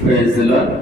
Praise lord.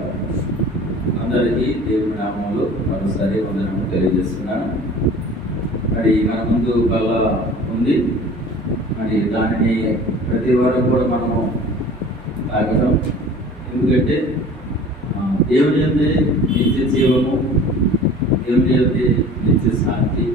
అందరికీ దేవుని నామములో మరోసారి వందనము తెలియజేస్తున్నాను. మరి మన ముందు బల్ల ఉంది. మరి దానిని ప్రతి వారం కూడా మనము తాగడం, ఎందుకంటే దేవుని యందే నిత్య జీవము, దేవుని యందే నిత్య శాంతి,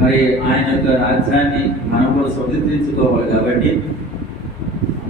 మరి ఆయన యొక్క రాజ్యాన్ని మనం కూడా స్వతంత్రించుకోవాలి. కాబట్టి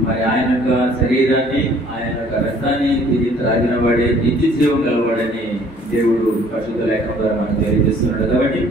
మరి ఆయన యొక్క శరీరాన్ని, ఆయన యొక్క రక్తాన్ని తిరిగి త్రాగిన వాడే నిత్య జీవం గలవాడని దేవుడు పరిశుద్ధ లేఖనం ద్వారా మనకు తెలియజేస్తున్నాడు. కాబట్టి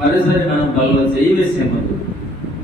మరోసారి మనం బలలో చేయి వేసే ముందు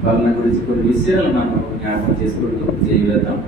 బలన గురించి కొన్ని విషయాలు మనం జ్ఞాపకం చేసుకుంటూ చేయి వేద్దాం.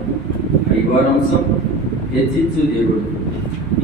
ఈ వారాంశం హెచ్చించు దేవుడు.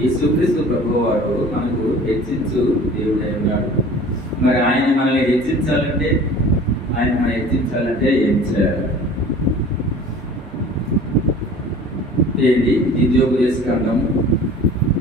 యేసుక్రీస్తు ప్రభువు వారు మనకు హెచ్చించు దేవుడై ఉన్నాడు. మరి ఆయన మనల్ని హెచ్చించాలంటే, ఆయన మనం హెచ్చించాలంటే ఏం చేయాలి? ఇది ద్వితీయోపదేశకాండం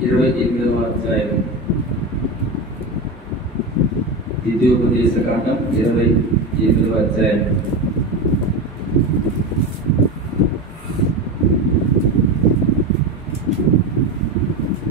28వ అధ్యాయం. ద్వితీయోపదేశకాండం 28వ అధ్యాయం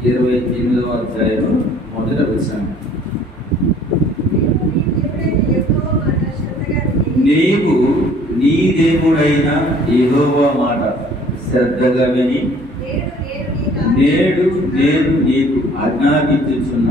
28వ అధ్యాయం మొదట వచనం. నీవు నీ దేవుడైన యెహోవా మాట శ్రద్ధగా విని నేడు నేను నీకు ఆజ్ఞాపించుచున్న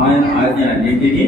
ఆయన ఆజ్ఞ అన్నింటినీ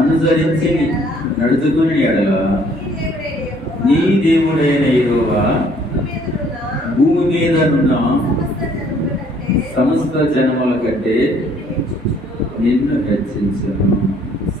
అనుసరించి నడుచుకుని ఎడల నీ దేవుడైన యెహోవా భూమి మీద ఉన్న సమస్త జనముల కంటే నిన్ను హెచ్చించును.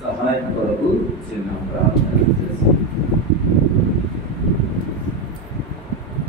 సహాయం కొరకు చిన్న ప్రార్థన చేస్తాను.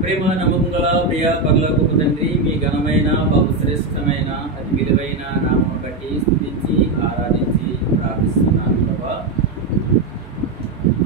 ప్రేమ నమ్మకం గల ప్రియ పరలోకపు తండ్రి, మీ ఘనమైన బహుశ్రేష్టమైన అతి విలువైన నామమును బట్టి స్తుతించి ఆరాధించి ప్రార్థిస్తున్నాను. ప్రభా,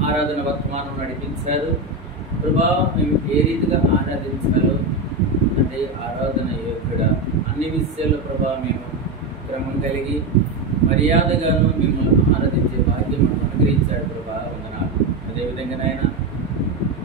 ఆరాధన వర్తమానం నడిపించారు ప్రభా. మేము ఏ రీతిగా ఆరాధించాలో అంటే ఆరాధన యోగ్యుడ అన్ని విషయాల్లో ప్రభా మేము క్రమం కలిగి మర్యాదగాను మిమ్మల్ని ఆరాధించే భాగ్యం అనుగ్రహించాడు ప్రభా. వందనాలు. అదేవిధంగా నాయన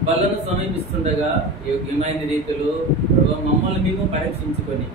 బలను సమీపిస్తుండగా యోగ్యమైన రీతిలో ప్రభా మమ్మల్ని మేము పరీక్షించుకొని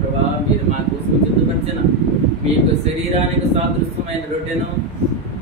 ప్రభా మీరు మా కోసం సిద్ధపరిచిన మీ యొక్క శరీరానికి సాదృశ్యమైన రొట్టెను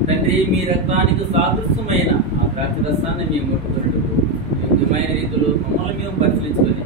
తండ్రి, మీ రక్తానికి సాదృశ్యమైన ఆ ద్రాక్షరసాన్ని మేము ముట్టుకునేందుకు యోగ్యమైన రీతిలో మమ్మల్ని మేము పరిశీలించుకొని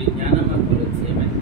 ఈ జ్ఞానం మాకు చేయమని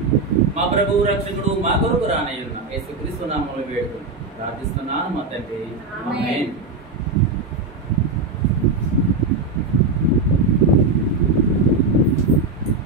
మా ప్రభువు రక్షకుడు మా కొరకు రానయ్యున్న యేసుక్రీస్తు నామములో వేడుకొని ప్రార్థిస్తున్నాను మా తండ్రి. ఆమేన్.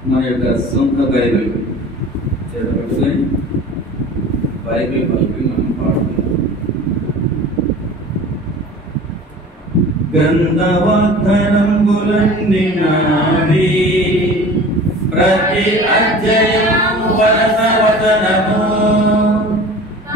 మన యొక్క సొంత బైబిల్ చేతపట్టుకొని బైబిల్ పలికి మనం పాడుతున్నాం. గ్రంథవాగ్దానంబులన్నీ నావి, ప్రతి అధ్యాయము వరస వచనము,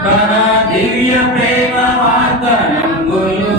మన దివ్య ప్రేమ వాగ్దానంబులు,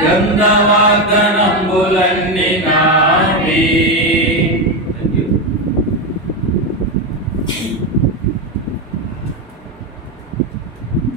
గ్రంథవాగ్దానంబులన్నీ నావి.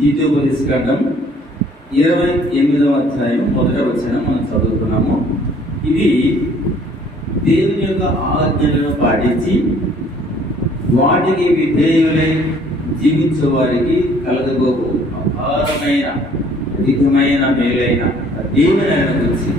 ద్వితీయోపదేశకాండం 28వ అధ్యాయం మొదట వచనం మనం చదువుకున్నాము. ఇది దేవుని యొక్క ఆజ్ఞలను పాటించి వాటికి విధేయులై జీవించే వారికి కలగబోకు అపారమైన అధికమైన మేలైన దేవుని ఆయన గురించి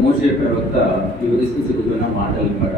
మోషే ప్రవక్త వివరిస్తూ చెబుతున్న మాటలు మాట.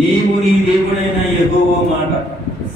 నీవు నీ దేవుడైన యెహోవా మాట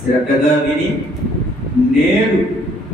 శ్రద్ధగా విని నేడు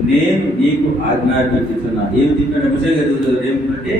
నేను నీకు ఆజ్ఞాపించుతున్నా. ఏమి తింటాడు మోషే గారు? ఏమిటంటే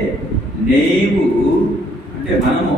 నీవు అంటే మనము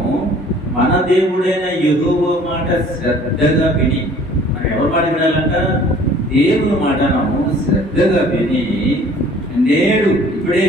మన దేవుడైన యెహోవా మాట శ్రద్ధగా విని, మనం ఎవరి మాట వినాలంట? దేవుని మాట మనము శ్రద్ధగా విని నేడు ఇప్పుడే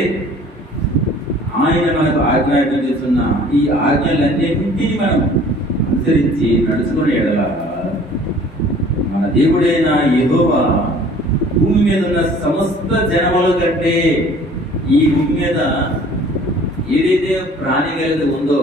ఆయన మనకు ఆజ్ఞాపించుతున్న ఈ ఆజ్ఞలన్నింటినీ మనం అనుసరించి నడుచుకుని ఎడల మన దేవుడైన యెహోవా భూమి మీద ఉన్న సమస్త జనముల కంటే, ఈ భూమి మీద ఏదైతే ప్రాణి కలిగి ఉందో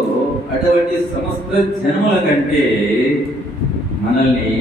అటువంటి సమస్త జనముల కంటే మనల్ని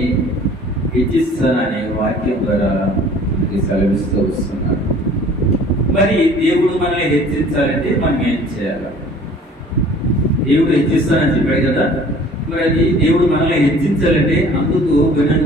హెచ్చిస్తాననే వాక్యం ద్వారా మనకి సెలవిస్తూ వస్తున్నాడు. మరి దేవుడు మనల్ని హెచ్చరించాలంటే మనం ఏం చేయాలి? దేవుడు హెచ్చిస్తానని చెప్పాడు కదా. మరి అది దేవుడు మనల్ని హెచ్చించాలంటే అందుకు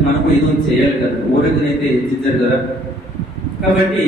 మనకు ఏదో చేయాలి కదా. ఊరకనైతే హెచ్చించారు కదా. కాబట్టి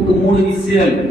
ఒక 3 విషయాలు,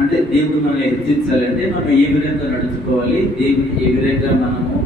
అంటే దేవుడు మనల్ని హెచ్చించాలంటే మనం ఏ విధంగా నడుచుకోవాలి, దేవుని ఏ విధంగా మనము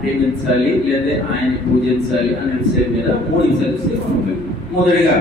ప్రేమించాలి లేదా ఆయన పూజించాలి అనే విషయం మీద 3 విషయాలు. మొదటిగా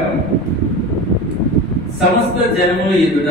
సమస్త జనముల ఎదుట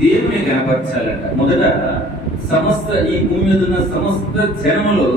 దేవుని కనపరచాలంట. మొదట సమస్త ఈ భూమి మీద ఉన్న సమస్త జనములు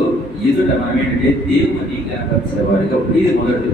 ఎదుట మనం ఏంటంటే దేవుని కనపరిచేవారు. కాబట్టి ఇది మొదటి.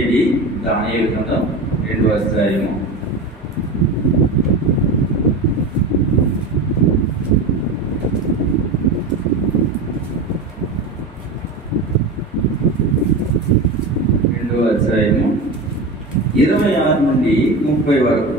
ఇది దానియేలు గ్రంథం 2వ అధ్యాయము 26 నుండి 30 వరకు.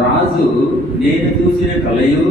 రాజు నేను చూసిన కలయు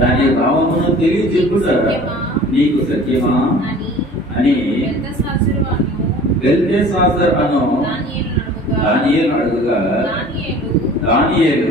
దాని భావమును తెలియచెప్పుట నీకు సత్యమా అని బెల్తెషాజరు అను దానియేలు అడుగుగా దానియేలు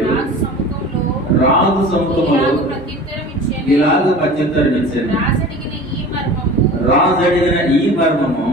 రాజు సముఖములో ఇలాగ ప్రత్యుత్తరం ఇచ్చాను. రాజు అడిగిన ఈ మర్మము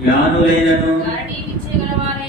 జ్ఞానులైనను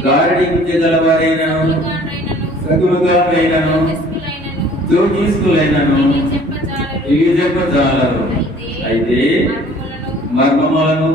గారడీమించగలవారైనను సగులుగానైనను జ్యోతిష్కులైనను ఇవి చెప్పజాలరు. అయితే మర్మములను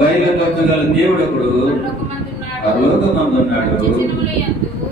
బయలుపరచగల దేవుడొకడు పరలోకమందున్నాడు.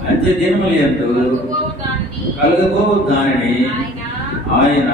అంత్య దినముల యందు కలుగబోవు దానిని ఆయన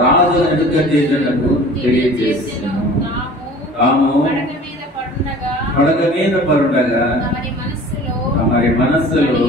రాజు నెబుకద్నెజరునకు తెలియజేసెను. తాము పడగ మీద పరుండగా తమరి మనస్సులో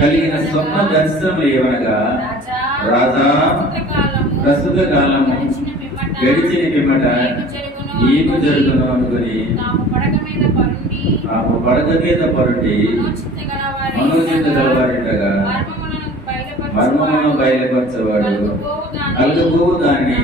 కలిగిన స్వప్న దర్శనములు ఏవనగా, రాజా ప్రస్తుత కాలము గడిచిన పిమ్మట ఏమి జరుగును అనుకుని తాము పడగ మీద పరుండి మనోచింత గలవారిండగా మర్మములను బయలుపరచేవాడు కలుగబోవు దానిని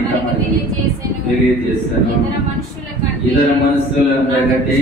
తెలియజేస్తాను. ఇతర మనుషుల కంటే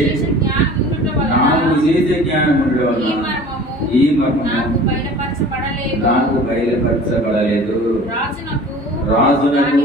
నాకు చేసే జ్ఞానం ఉండడం వల్ల ఈ మర్మము నాకు బయలుపరచబడలేదు. రాజునకు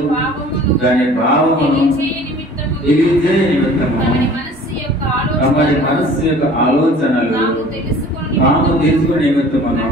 దాని భావమును తెలియజేయ నిమిత్తము తమరి మనస్సు యొక్క ఆలోచనలు తాము తెలుసుకునే నిమిత్తమును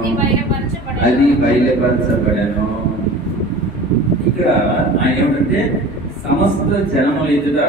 అది బయలుపరచబడను. ఇక్కడ ఆయన ఏమిటంటే సమస్త జనముల ఎదుట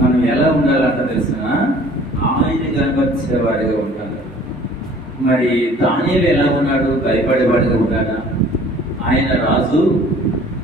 మనం ఎలా ఉండాలంట తెలిసిన ఆయన కనపరిచేవాడిగా ఉండాలి. మరి దానియేలు ఎలా ఉన్నాడు? భయపడేవాడిగా ఉన్నాడా? ఆయన రాజు,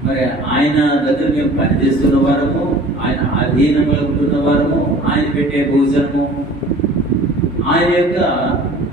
మరి ఆయన దగ్గర మేము పనిచేస్తున్న వారము, ఆయన అధీనంలో ఉంటున్న వారము, ఆయన పెట్టే భోజనము, ఆయన యొక్క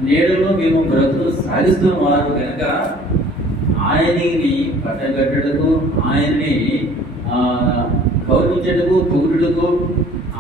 నీడలో మేము బ్రతుకులు సాగిస్తున్న వారు కనుక ఆయన్ని పట్టగట్టడకు, ఆయన్ని గౌరవించటకు, పొగుడుటకు,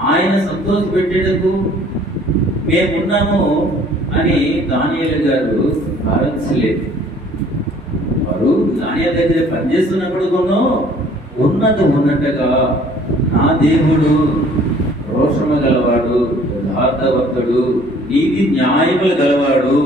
ఆయన సంతోష పెట్టేటకు మేమున్నాము అని దానియేలు గారు భావించలేదు. వారు దానియేలు దగ్గర పనిచేస్తున్నప్పుడు ఉన్నట్టుగా నా దేవుడు రోషము గలవాడు, యథార్థవంతుడు, నీతి న్యాయములు గలవాడు,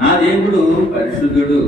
నా దేవుడు పరిశుద్ధుడు,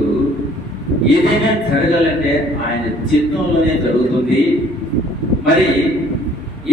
ఏదైనా జరగాలంటే ఆయన చిత్తంలోనే జరుగుతుంది. మరి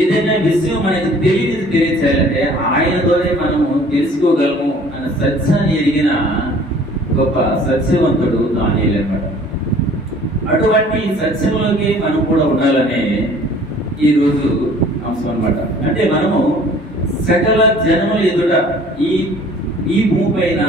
ఏదైనా విషయం మనకు తెలియచేయాలంటే ఆయన ద్వారా మనము తెలుసుకోగలము అన్న సత్యాన్ని ఎరిగిన గొప్ప సత్యవంతుడు దానియేలు అన్నమాట. అటువంటి సత్యంలోకి మనం కూడా ఉండాలనే ఈరోజు అంశం అన్నమాట. అంటే మనము సకల జనముల ఎదుట ఈ భూమి పైన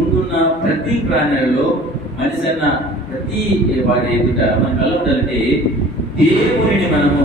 ఉంటున్న ప్రతి ప్రాణులలో మనిషి అన్న ప్రతి వారి ఎదుట మనం ఎలా ఉండాలంటే దేవుడిని మనము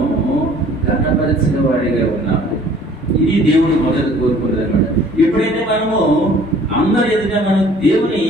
ఘనపరిచిన వాడిగా ఉన్నాము. ఇది దేవుడు మొదటి కోరుకున్నది అనమాట. ఎప్పుడైతే మనము అందరి ఎదుట మనం దేవుని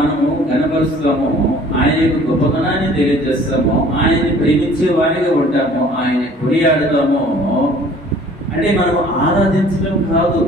మనము ఘనపరుస్తామో, ఆయన యొక్క గొప్పతనాన్ని తెలియజేస్తామో, ఆయన్ని ప్రేమించే వాడిగా ఉంటామో, ఆయన్ని కొనియాడుతామో, అంటే మనం ఆరాధించడం కాదు,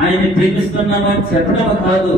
ఆయన్ని ప్రేమిస్తున్నామని చెప్పడం కాదు,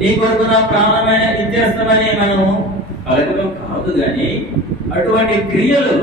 నీ కొరకు నా ప్రాణమైన ఇచ్చేస్తామని మనము పలకడం కాదు. కానీ అటువంటి క్రియలు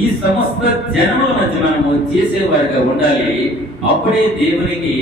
ఈ సమస్త జనముల మధ్య మనము చేసేవారిగా ఉండాలి. అప్పుడే దేవునికి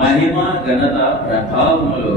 మహిమ, ఘనత, ప్రభావములు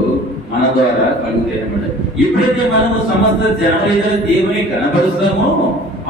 మన ద్వారా కలుగుతాయి అన్నమాట. ఎప్పుడైతే మనము సమస్త జనముల దేవుని కనపరుస్తామో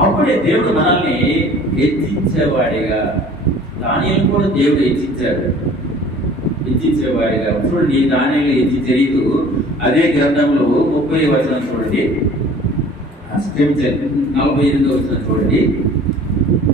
అప్పుడే దేవుడు మనల్ని హెచ్చించేవాడిగా, దానిని కూడా దేవుడు హెచ్చించేవాడిగా. చూడండి, దానిని హెచ్చించే రీతు అదే గ్రంథంలో 30వ వచనం చూడండి, 48వ వచనం చూడండి.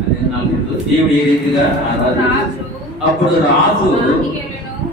అదే 48 దేవుడు ఏ రీతిగా ఆరాధించాడు. అప్పుడు రాజు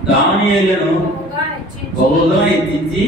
దానియేలును బహుగా హెచ్చించి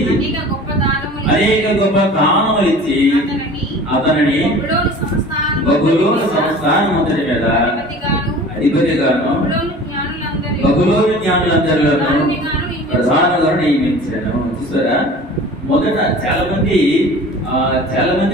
అనేక గొప్ప దానములు ఇచ్చి అతనిని బబులోను సంస్థానమంతటి మీద అధిపతిగాను బబులోను జ్ఞానులందరిలోనూ ప్రధానంగా నియమించాను. చూసారా, మొదట చాలా మంది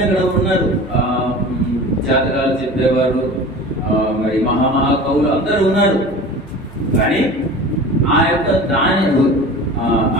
అక్కడ ఉన్నారు, జాతకాలు చెప్పేవారు, మరి మహాకవులు అందరూ ఉన్నారు. కానీ ఆ యొక్క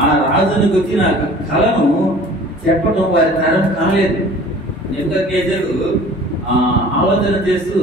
ఆ రాజునికి వచ్చిన కళను చెప్పడం వారి తరం కాలేదు. నెబుకద్నెజరు ఆలోచన చేస్తూ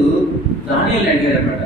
దానియేలుని అడిగారన్నమాట.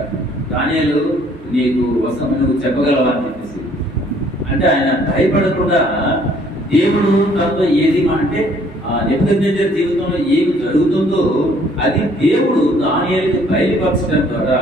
దానియేలు, నీకు నువ్వు చెప్పగలవా అని చెప్పేసి. అంటే ఆయన భయపడకుండా దేవుడు తనతో ఏది అంటే నెబుకద్నెజరు జీవితంలో ఏమి జరుగుతుందో అది దేవుడు దానియేలుకి బయలుపరచడం ద్వారా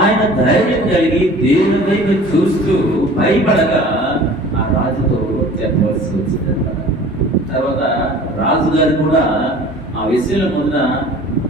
ఆయన ధైర్యం కలిగి దేవుని వైపు చూస్తూ భయపడగా ఆ రాజుతో చెప్పవలసి వచ్చిందన్నమాట. తర్వాత రాజుగారు కూడా ఆ విషయంలో మొదట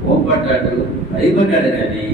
కోపడ్డాడు, భయపడ్డాడు. కానీ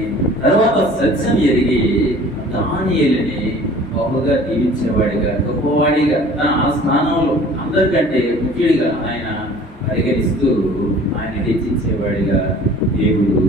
తర్వాత సత్యం ఎరిగి దానియేలుని బహుగా దీవించేవాడిగా, గొప్పవాడిగా తన ఆ స్థానంలో అందరికంటే ముఖ్యుడిగా ఆయన పరిగణిస్తూ ఆయన హెచ్చించేవాడిగా దేవుడు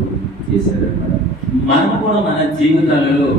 చేశాడన్నమాట. మనం కూడా మన జీవితాలలో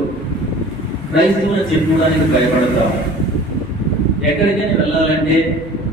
క్రైస్తవుని చెప్పుకోవడానికి భయపడతాం. ఎక్కడికైనా వెళ్ళాలంటే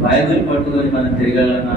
బైబిల్ పట్టుకొని మనం తిరగాలన్నా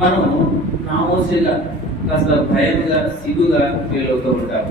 మనం నామోసిగా కాస్త భయంగా, సిగ్గుగా ఫీల్ అవుతూ ఉంటాం.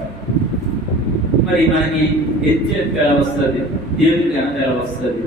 మరి మనకి హెచ్చరిక ఎలా వస్తుంది, దేవునికి ఘనత ఎలా వస్తుంది?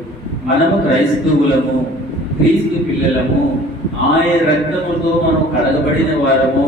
మనము క్రైస్తవులము, క్రీస్తు పిల్లలము, ఆయన రక్తముతో మనం కడగబడిన వారము.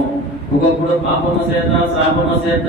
ఒకప్పుడు పాపమ చేత, శాపమ చేత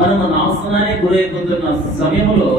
మనము నాశనానికి గురైపోతున్న సమయంలో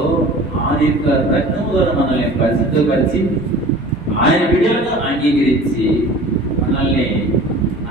ఆయన యొక్క రక్తము ద్వారా మనల్ని పరిశుద్ధపరిచి ఆయన బిడ్డలుగా అంగీకరించి మనల్ని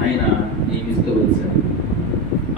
ఆయన నియమిస్తూ వచ్చారు.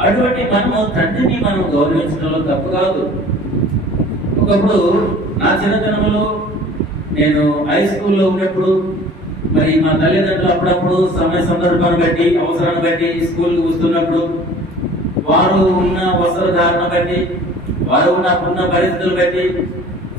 అటువంటి మనము తండ్రిని మనం గౌరవించడంలో తప్పు కాదు. ఒకప్పుడు నా చిన్నతనంలో నేను హై స్కూల్లో ఉన్నప్పుడు మరి మా తల్లిదండ్రులు అప్పుడప్పుడు సమయ సందర్భాన్ని బట్టి, అవసరాన్ని బట్టి స్కూల్కి వస్తున్నప్పుడు వారు ఉన్న వస్త్రధారణ బట్టి, వారు ఉన్న పరిస్థితులు బట్టి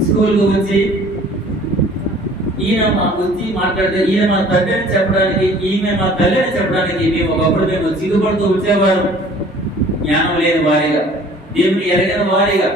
స్కూల్కి వచ్చి ఈయన మా గురించి మాట్లాడితే ఈయన మా తండ్రి అని చెప్పడానికి, ఈమె మా తల్లి అని చెప్పడానికి ఒకప్పుడు మేము సిగ్గుపడుతూ వచ్చేవారు. జ్ఞానం లేని వారిగా, దేవుని ఎరగిన వారిగా.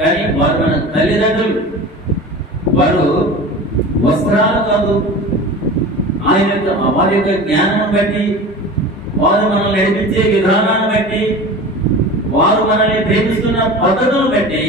కానీ వారు మన తల్లిదండ్రులు. వారు వస్త్రాలు కాదు, వారి యొక్క జ్ఞానం బట్టి, వారు మనల్ని నడిపించే విధానాన్ని బట్టి, వారు మనల్ని ప్రేమిస్తున్న పద్ధతులను బట్టి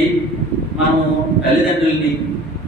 మనము తల్లిదండ్రుల్ని,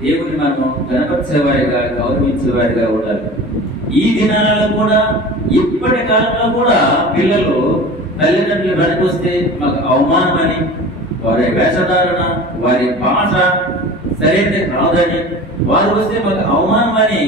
దేవుని మనము గణపరిచేవారిగా, గౌరవించేవారిగా ఉండాలి. ఈ దినాలలో కూడా, ఇప్పటి కాలంలో కూడా పిల్లలు తల్లిదండ్రులు వెనక్కి వస్తే మాకు అవమానమని, వారి వేషధారణ, వారి భాష సరైనది కాదని, వారు వస్తే మాకు అవమానమని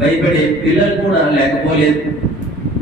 భయపడే పిల్లలు కూడా లేకపోలేదు.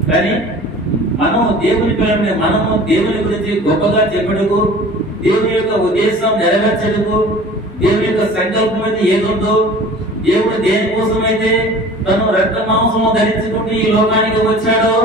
కానీ మనము దేవుని పిల్లల్ని, మనము దేవుని గురించి గొప్పగా చెప్పటకు, దేవుని యొక్క ఉద్దేశం నెరవేర్చటకు, దేవుని యొక్క సంకల్పం అయితే ఏదుందో, దేవుడు దేనికోసమైతే తను రక్త మాంసము ధరించుకుంటూ ఈ లోకానికి వచ్చాడో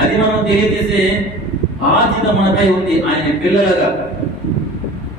అది మనం తెలియజేసే బాధ్యత మనపై ఉంది. ఆయన పిల్లలుగా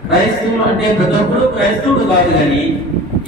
క్రైస్తవులు అంటే ప్రతి ఒక్కరు క్రైస్తవుడు కాదు, కానీ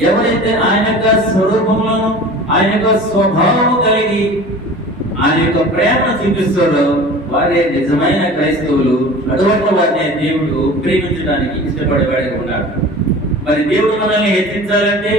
ఎవరైతే ఆయన యొక్క స్వరూపములను, ఆయన యొక్క స్వభావం కలిగి ఆయన యొక్క ప్రేమను చూపిస్తారో వారే నిజమైన క్రైస్తవులు. అటువంటి వారిని దేవుడు ప్రేమించడానికి ఇష్టపడేవాడిగా ఉన్నాడు. మరి దేవుడు మనల్ని హెచ్చించాలంటే,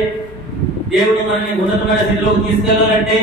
దేవుడు మనల్ని ఉన్నతమైన స్థితిలోకి తీసుకెళ్లాలంటే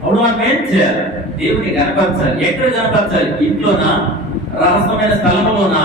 అప్పుడు మనం ఏం చేయాలి? దేవుని కనపరచాలి. ఎక్కడ కనపరచాలి? ఇంట్లోనా, రహస్యమైన స్థలంలోనా,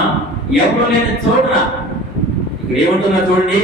ఎవరు లేని చోటనా? ఇక్కడ ఏమంటున్నా చూడండి,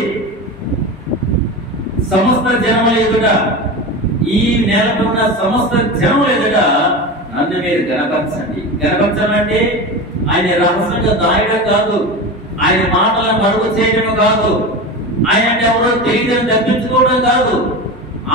సమస్త జనముల ఎదుట, ఈ నేలపై ఉన్న సమస్త జనముల ఎదుట నన్ను మీరు గణపరచండి. గణపరచాలంటే ఆయన రహస్యంగా దాయడం కాదు, ఆయన మాటలను మరుగు చేయడం కాదు, ఆయన అంటే ఎవరో తెలియదని తప్పించుకోవడం కాదు.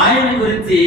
ఆయన గురించి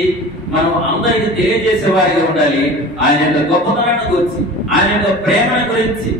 మనం అందరికి తెలియజేసే వారిగా ఉండాలి. ఆయన యొక్క గొప్పతనాన్ని గురించి, ఆయన యొక్క ప్రేమను గురించి,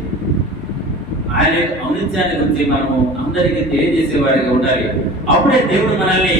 ఆయన యొక్క ఔన్నత్యాన్ని గురించి మనము అందరికి తెలియజేసే వారిగా ఉండాలి. అప్పుడే దేవుడు మనల్ని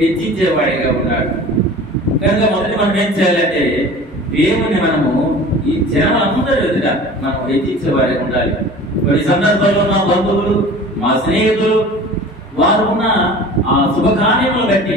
హెచ్చించేవాడిగా ఉన్నాడు. కనుక మొదటి మనం ఏం చేయాలంటే దేవుని మనము ఈ జనమందరి ఎదుట మనం హెచ్చించే వారిగా ఉండాలి. కొన్ని సందర్భాల్లో మా బంధువులు, మా స్నేహితులు వారు ఉన్న ఆ శుభకార్యములు బట్టి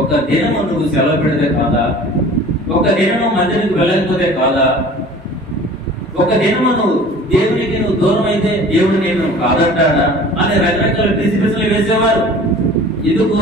ఒక దినము నువ్వు సెలవు పెడితే కాదా, ఒక దినము మందిరికి వెళ్ళకపోతే కాదా, ఒక దినము నువ్వు దేవునికి నువ్వు దూరం అయితే దేవుడు నేను కాదంటాడా అనే రకరకాల పిసిపిసలు వేసేవారు. ఎందుకు?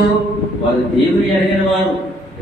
వారు దేవుని అడిగిన వారు,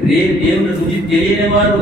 దేవుని గురించి తెలియని వారు,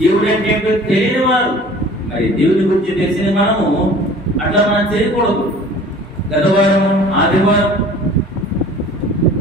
దేవుడు అంటే ఏంటో తెలియని వారు. మరి దేవుని గురించి తెలిసిన మనము అట్లా మనం చేయకూడదు. గత వారం ఆదివారం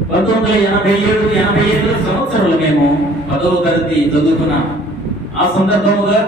1987 సంవత్సరంలో మేము 10వ తరగతి చదువుకున్నాం. ఆ సందర్భముగా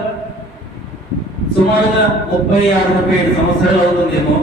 సుమారుగా 36-37 సంవత్సరాలు అవుతుందేమో.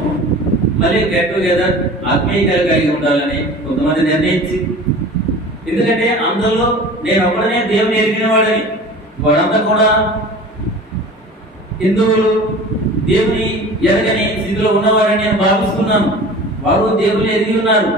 మళ్ళీ గెట్ టుగెదర్ ఆత్మీయతలు కలిగి ఉండాలని కొంతమంది నిర్ణయించి, ఎందుకంటే అందులో నేను ఒకడనే దేవుని ఎరిగిన వాడని, వారంతా కూడా హిందువులు దేవుని ఎరగని స్థితిలో ఉన్నవారని నేను భావిస్తున్నాను. వారు దేవుని ఎరిగి ఉన్నారు.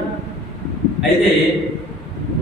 అయితే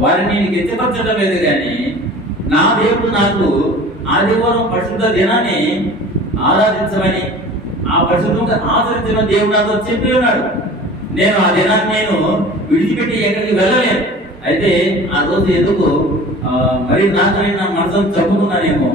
వారిని నేను కించపరచడం లేదు, కానీ నా దేవుడు నాకు ఆదివారం పరిశుద్ధ దినాన్ని ఆరాధించమని, ఆ పరిశుద్ధంగా ఆచరించిన దేవుడు నాతో చెప్పి ఉన్నాడు. నేను ఆ దినాన్ని నేను విడిచిపెట్టి ఎక్కడికి వెళ్ళలేను. అయితే ఆ రోజు ఎందుకు మరి నాకు నా మనసును చంపుకున్నానేమో.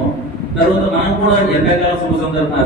తర్వాత మనం కూడా ఎండాకాల శుభ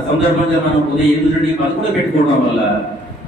సందర్భంగా మనం ఉదయం 8 నుండి 11 పెట్టుకోవడం వల్ల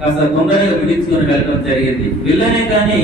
కాస్త తొందరగా విధించుకొని వెళ్ళడం జరిగింది. వెళ్ళనే కానీ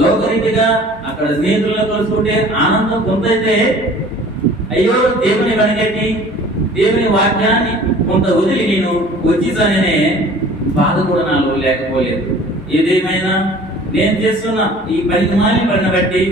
లోకరీతిగా అక్కడ స్నేహితులను కలుసుకుంటే ఆనందం కొంతైతే, అయ్యో దేవుని వెనకట్టి దేవుని వాక్యాన్ని కొంత వదిలి నేను వచ్చేసాననే బాధ కూడా నాలో లేకపోలేదు. ఏదేమైనా నేను చేస్తున్న ఈ పరిమాణాన్ని పడిన బట్టి,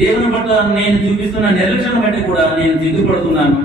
దేవుని పట్ల నేను చూపిస్తున్న నిర్లక్ష్యం బట్టి కూడా నేను సిగ్గుపడుతున్నాను.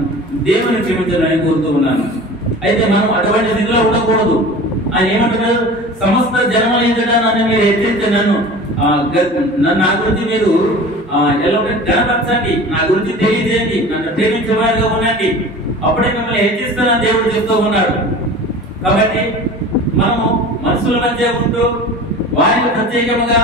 దేవుని క్షమించాలని కోరుతూ ఉన్నాను. అయితే మనం అటువంటి స్థితిలో ఉండకూడదు. ఆయన ఏమంటున్నారు? సమస్త జనముల ఎదుట నన్ను మీరు హెచ్చరించి నా గురించి మీరు ఎలా గణపరచండి, నా గురించి తెలియజేయండి, నన్ను ప్రేమించే వారిగా ఉండండి, అప్పుడే మిమ్మల్ని హెచ్చిస్తానని దేవుడు చెప్తూ ఉన్నాడు. కాబట్టి మనము మనుషుల మధ్య ఉంటూ వారిని ప్రత్యేకంగా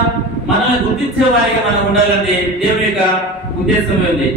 మనల్ని గుర్తించే వారిగా మనం ఉండాలని దేవుని యొక్క ఉద్దేశం ఉంది.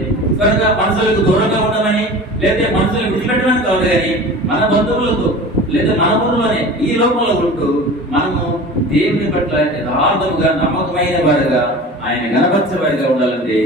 కనుక మనుషులకు దూరంగా ఉండమని లేదా మనుషులను విడిచిపెట్టమని కాదు, కానీ మన బంధువులతో లేదా మన ఊరిలోనే ఈ లోకంలో ఉంటూ మనము దేవుని పట్ల యథార్థముగా నమ్మకమైన వారిగా ఆయన గణపరిచే వారిగా ఉండాలంటే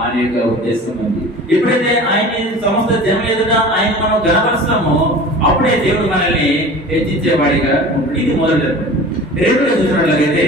ఆయన యొక్క ఉద్దేశం ఉంది. ఎప్పుడైతే ఆయన సమస్త జనం ఎదుట ఆయన మనం గణపరుస్తామో అప్పుడే దేవుడు మనల్ని హెచ్చించేవాడిగా ఉంటుంది. ఇది మొదటి. రెండుగా చూసినట్లయితే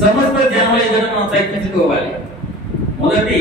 సమస్త జనముల ఎదుట మనం తగ్గించుకోవాలి. మొదటి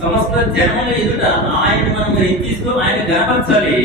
సమస్త జనముల ఎదుట ఆయన మనం హెచ్చిస్తూ ఆయన గణపరచాలి.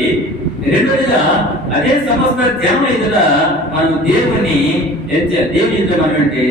రెండోదిగా అదే సమస్త జనముల ఎదుట మనం దేవుని దేవుని ఎదుట మనం అంటే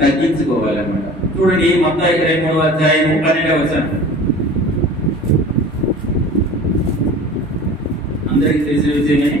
తగ్గించుకోవాలన్నమాట. చూడండి మత్తయి 23వ అధ్యాయం 12వ వచనం. అందరికి తెలిసిన విషయమే.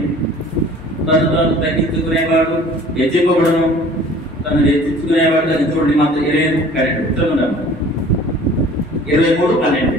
తను తాను తగ్గించుకునేవాడు హెచ్చింపబడను, తను హెచ్చించుకునేవాడు తను. చూడండి మత్తయి 23 కరెక్ట్ చదువున్నాము. 23:12.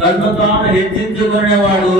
తను తాను హెచ్చించుకునేవాడు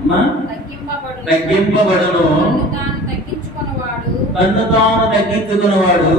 అమ్మా తగ్గింపబడను, తను తాను తగ్గించుకునేవాడు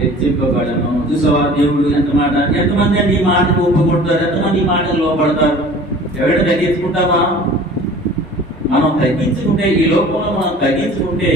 హెచ్చింపబడను. చూసావా దేవుడు ఎంత మాట. ఎంతమంది అండి ఈ మాటకు ఒప్పుకుంటారు? ఎంతమంది ఈ మాటకు లోపడతారు? ఎవరైనా తగ్గించుకుంటామా? మనం తగ్గించుకుంటే, ఈ లోకంలో మనం తగ్గించుకుంటే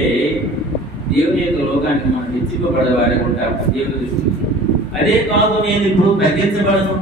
దేవుని యొక్క లోకానికి మనం హెచ్చింపబడే వారికి ఉంటాం దేవుని దృష్టికి. అదే కాదు నేను ఇప్పుడు తగ్గించబడను,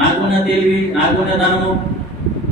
నాకున్న తెలివి, నాకున్న ధనము,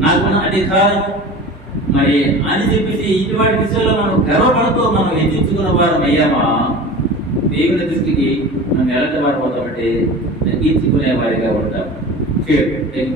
నాకున్న అధికారం మరి అని చెప్పేసి ఇటువంటి విషయంలో మనం గర్వపడుతూ మనం హెచ్చించుకున్న వారం అయ్యామా? దేవుని దృష్టికి మనం ఎలాంటి వారు అవుతామంటే తగ్గించుకునే వారిగా ఉంటాం.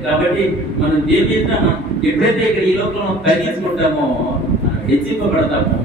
కాబట్టి మనం దేని చేసినా ఎప్పుడైతే ఇక్కడ ఈ లోకంలో తగ్గించుకుంటామో మనం హెచ్చింపబడతాము.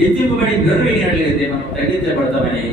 హెచ్చింపబడి గర్వినట్లయితే మనం తగ్గించబడతామని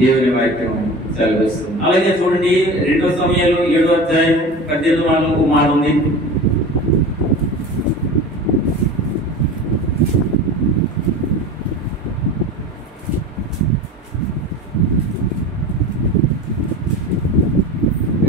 దేవుని వాక్యం సెలవిస్తుంది. అలాగే చూడండి 2 సమయాలు 7వ అధ్యాయం 18వ ఒక మాట ఉంది.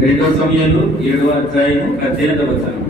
రెండవ సమయాలు 7వ అధ్యాయం 18వ వచనం.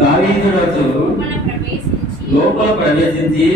దావీదు రాజు లోపల ప్రవేశించి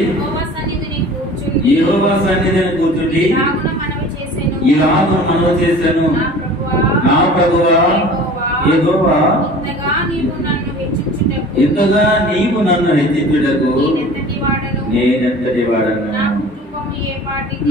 యెహోవా సన్నిధిని కూర్చుండి ఇలాగ మనవి చేశాను, నా ప్రభువా యెహోవా, ఇంతగా నీవు నన్ను హెచ్చించుటకు నేనెంతటి వాడను,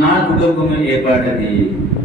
నా కుటుంబం ఏ పాటది.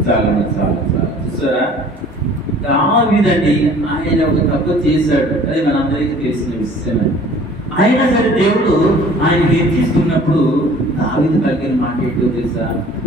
చాలా చాలా చాలా చూసారా, దావీదండి ఆయన ఒక తప్పు చేశాడు, అది మనందరికీ తెలిసిన విషయమే. అయినా సరే దేవుడు ఆయన హెచ్చిస్తున్నప్పుడు దావీదు కలిగిన మాట ఏంటో తెలుసా?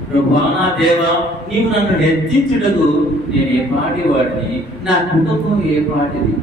ప్రభువా నా దేవా, నీవు నన్ను హెచ్చించుటకు నేను ఏ పాటి వాడిని, నా కుటుంబం ఏ పాటిది.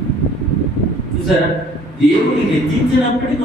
చూసారా, దేవుని హెచ్చించినప్పటికీ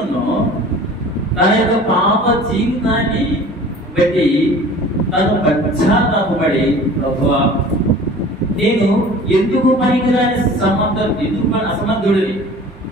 తన యొక్క పాప జీవితాన్ని బట్టి తను పశ్చాత్తాపడి, ప్రభువా నేను ఎందుకు పనికిరాని అసమర్థుడిని,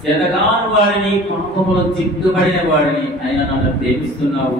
చెదగాని వాడిని, పాపములో చిక్కుబడిన వాడిని అయినా నన్ను ప్రేమిస్తున్నావు,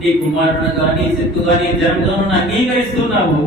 నీ కుమారుడుగా నీ శక్తుగా నీ జన్మలను అంగీకరిస్తున్నావు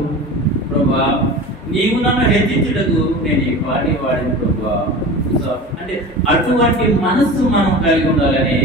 ప్రభువా, నీవు నన్ను హెచ్చించుటకు నేను ఈ పాటి వాడిని ప్రభువా. అంటే అటువంటి మనస్సు మనం కలిగి ఉండాలని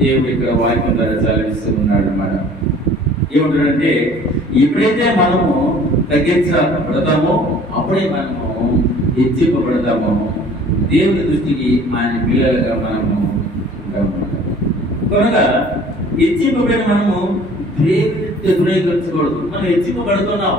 దేవుడు ఇక్కడ వాక్యం ద్వారా చదివిస్తున్నాడు అన్నమాట. ఏమంటాడంటే ఎప్పుడైతే మనము తగ్గించబడతామో అప్పుడే మనము హెచ్చింపబడతామో దేవుని దృష్టికి ఆయన పిల్లలుగా మనము కనుక హెచ్చింపబడిన మనము దేవుని దురేకరించకూడదు. మనం హెచ్చింపబడుతున్నాం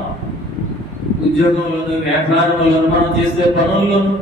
ఉద్యోగంలోను, వ్యాపారంలోను, మనం చేసే పనుల్లోను,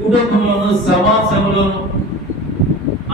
కుటుంబంలోను, సమాజంలోను,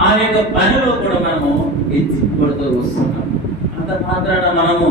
ఆ యొక్క పనిలో కూడా మనము హెచ్చింపబడుతూ వస్తున్నాం. అంత మాత్రాన మనము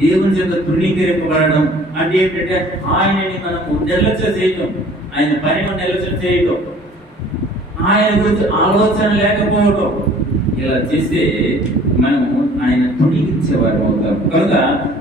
దేవుని చేత తృణీకరింపబడడం అంటే ఏంటంటే ఆయనని మనము నిర్లక్ష్య చేయటం, ఆయన పనిని నిర్లక్ష్యం చేయటం, ఆయన గురించి ఆలోచన లేకపోవటం, ఇలా చేస్తే మనము ఆయన తృణీకరించేవారు అవుతాం. కనుక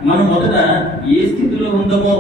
మనం మొదట ఏ స్థితిలో ఉందామో,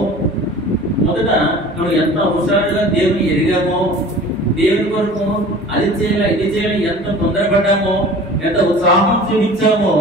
మొదట మనం ఎంత హుషారుగా దేవుని ఎరిగామో, దేవుని కొరకు అది చేయాలి ఇది చేయాలి ఎంత తొందరపడ్డామో, ఎంత ఉత్సాహం చూపించామో,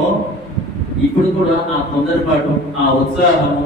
ఇప్పుడు కూడా ఆ తొందరపాటు, ఆ ఉత్సాహము,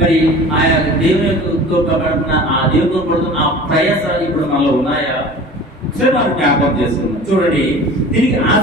మరి ఆయన దేవునితో పడుతున్న ఆ దేవుని పడుతున్న ఆ ప్రయాస ఇప్పుడు మనలో ఉన్నాయా? ఒకసారి మనం జ్ఞాపకం చేసుకున్నాం. చూడండి, తిరిగి ఆ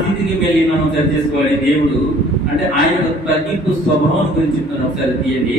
స్థితికి వెళ్ళి మనం సరి చేసుకోవాలి. దేవుడు అంటే ఆయన తగ్గింపు స్వభావం గురించి చెప్తున్నాం. ఒకసారి తీయండి,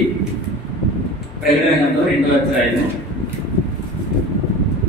ప్రకటన గ్రంథం 2వ అధ్యాయం.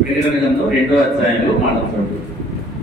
ప్రకటన గ్రంథం 2వ అధ్యాయంలో మాట్లాడుతుంది.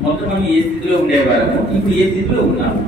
మొత్తం మనం ఏ స్థితిలో ఉండేవారము, ఇప్పుడు ఏ స్థితిలో ఉన్నాము.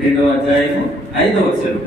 2వ అధ్యాయము 5వ వచనం.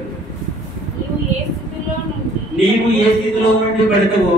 నీవు ఏ స్థితిలో నుండి పడతావో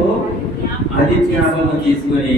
అది జ్ఞాపకం చేసుకొని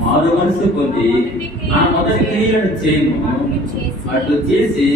మారు మనసు పొంది ఆ మొదటి క్రియలను చేయము, అట్లు చేసి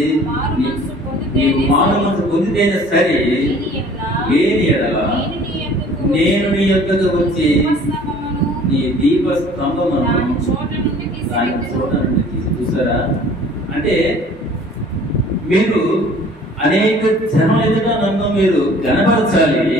నీవు మారు మనసు పొందితేనే సరే, లేని ఎడల నేను నీ యొక్కకు వచ్చి నీ దీప స్తంభమును దాని చోట నుండి చూసారా. అంటే మీరు అనేక జనం ఎదుట నన్ను మీరు కనబరచాలి,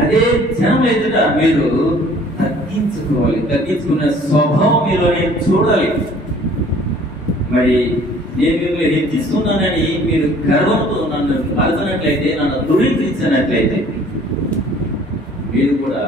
అదే జనం ఎదుట మీరు తగ్గించుకోవాలి. తగ్గించుకునే స్వభావం మీలో నేను చూడాలి. మరి నేను మిమ్మల్ని హెచ్చిస్తున్నానని మీరు గర్వంతో నన్ను మరచినట్లయితే, నన్ను ధృవీకరించినట్లయితే మీరు కూడా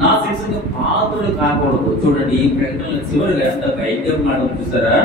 నా శిక్షకు పాత్రలు కాకూడదు. చూడండి, ఈ ప్రకటనలో చివరిగా ఎంత భయంకర మాట చూసారా,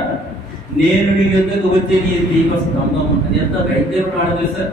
నేను నీ యొక్కకు వచ్చే నీ దీపస్తంభం. అది ఎంత భయంకర మాట తెలుసా?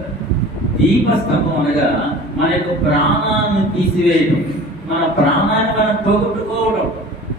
దీపస్తంభం అనగా మన యొక్క ప్రాణాన్ని తీసివేయడం, మన ప్రాణాన్ని మనం పోగొట్టుకోవడం.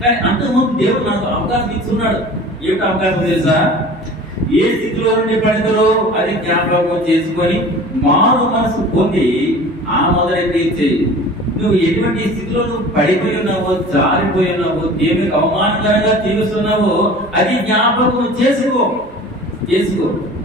కానీ అంతకుముందు దేవుడు మనకు అవకాశం ఇస్తున్నాడు. ఏమిటి అవకాశం తెలుసా? ఏ స్థితిలో నుండి పడతారో అది జ్ఞాపకం చేసుకొని మారు మనసు పొంది ఆ మొదలైతే చేయి. నువ్వు ఎటువంటి స్థితిలో నువ్వు పడిపోయి ఉన్నావో, జారిపోయి ఉన్నావో, దేవునికి అవమానకరంగా జీవిస్తున్నావో అది జ్ఞాపకం చేసుకో.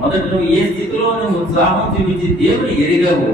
మొదట నువ్వు ఏ స్థితిలో నువ్వు ఉత్సాహం చూపించి దేవుని ఎరిగావో,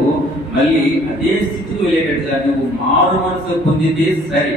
మళ్ళీ అదే స్థితికి వెళ్ళేటట్టుగా నువ్వు మారు మనసు పొందితే సరే.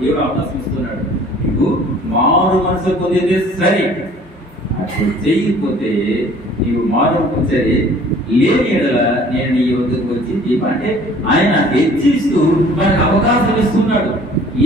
దేవుడు అవకాశం ఇస్తున్నాడు, నువ్వు మారు మనసు పొందితే సరే. అప్పుడు చేయకపోతే నీవు మారుకుంటే లేని ఎడల నేను నీ వద్దకు వచ్చి దీపం అంటే ఆయన హెచ్చిస్తూ మనకు అవకాశం ఇస్తున్నాడు.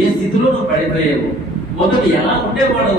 ఏ స్థితిలో నువ్వు పడిపోయావు, మొదట ఎలా ఉండేవాడో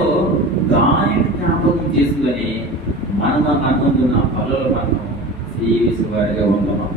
దానిని జ్ఞాపకం చేసుకొని మనం ముందున్న పనులు మనం జీవించే వారిగా ఉన్నాం.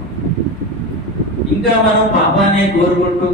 ఇంకా మనం పాపాన్ని కోరుకుంటూ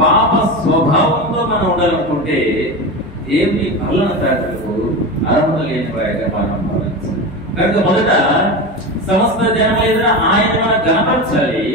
పాప స్వభావంతో మనం ఉండాలనుకుంటే దేవుని పనులను తాటకు అర్హత లేని వారిగా మనం భావించాలి. కనుక మొదట సమస్త జనం ఎదుట ఆయన మనం గణపరచాలి.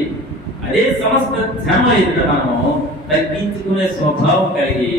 అదే సమస్త జనం ఎదుట మనము తగ్గించుకునే స్వభావం కలిగి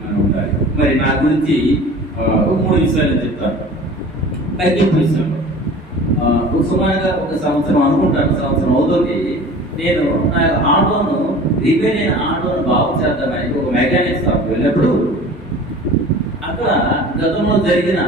మనం ఉండాలి. మరి నా గురించి 3 విషయాలు చెప్తాను. తగ్గింపు విషయంలో సుమారుగా 1 సంవత్సరం అనుకుంటాను, సంవత్సరం అవుతుంది. నేను నా ఆటోను రిపేర్ అయిన ఆటోను బాగు చేద్దామని ఒక మెకానిక్ షాప్ వెళ్ళినప్పుడు అక్కడ గతంలో జరిగిన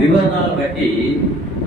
వివాదాలు బట్టి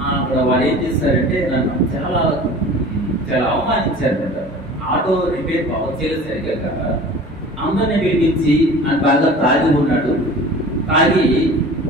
అక్కడ వారు ఏం చేశారంటే నన్ను చాలా చాలా అవమానించారనమాట. ఆటో రిపేర్ బాగు చేయలేదు సరిగ్గా. అందరిని పిలిపించి ఆయన బాగా తాగి ఉన్నాడు. తాగి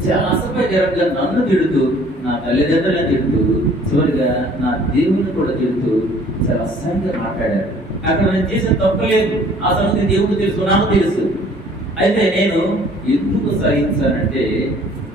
చాలా అసభ్యకరంగా నన్ను తిడుతూ, నా తల్లిదండ్రులను తిడుతూ, చివరిగా నా దేవుని కూడా తిడుతూ చాలా అసహ్యంగా మాట్లాడారు. అక్కడ నేను చేసిన తప్పు లేదు, ఆ సంగతి దేవుడు తెలుసు, నాకు తెలుసు. అయితే నేను ఎందుకు సహించానంటే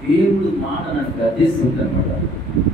దేవుడు మాట నన్ను గర్దిస్తుంది అనమాట.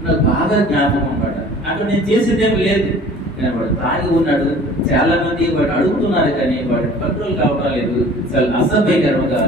నాకు బాగా జ్ఞాపకం అనమాట. అక్కడ నేను చేసేదేమి లేదు, కానీ వాడు తాగి ఉన్నాడు. చాలా మంది వాడు అడుగుతున్నారు కానీ వాడు కంట్రోల్ కావడం లేదు. చాలా అసభ్యకరంగా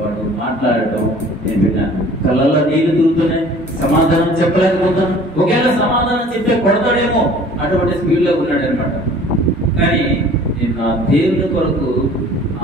వాడు మాట్లాడటం నేను విన్నాను. కళ్ళల్లో నీళ్లు తిరుగుతున్నాయి, సమాధానం చెప్పలేకపోతాను. ఒకవేళ సమాధానం చెప్తే కొడతాడేమో అటువంటి స్పీడ్ లో ఉన్నాడు అనమాట. కానీ నేను నా దేవుని కొరకు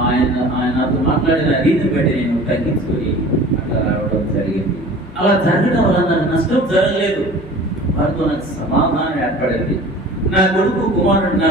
ఆయన నాతో మాట్లాడిన రీతిని బట్టి నేను తగ్గించుకొని అట్లా రావడం జరిగింది. అలా జరగడం వల్ల నాకు నష్టం జరగలేదు, వారితో నాకు సమాధానం ఏర్పడింది. నా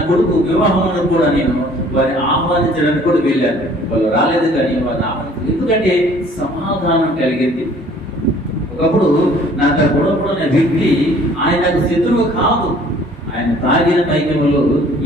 కొడుకు వివాహం కూడా నేను వారిని ఆహ్వానించడానికి కూడా వెళ్ళాను. వాళ్ళు రాలేదు కానీ వారిని ఆహ్వానించారు, ఎందుకంటే సమాధానం కలిగింది. ఒకప్పుడు నాతో గొడవపడిన వ్యక్తి ఆయన నాకు శత్రువు కాదు. ఆయన తాగిన మైకంలో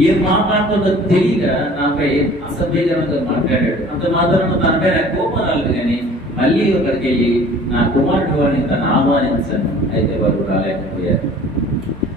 ఏం మాట్లాడుతుందో తెలియక నాపై అసభ్యకరంగా మాట్లాడాడు. అంత మాత్రం తనపై నాకు కోపం రాలేదు. కానీ మళ్ళీ అక్కడికి వెళ్ళి నా కుమారుడు వారిని తను ఆహ్వానించాను. అయితే వారు రాలేకపోయారు.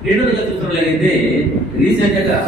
రెండోదిగా చూసినట్లయితే రీసెంట్ గా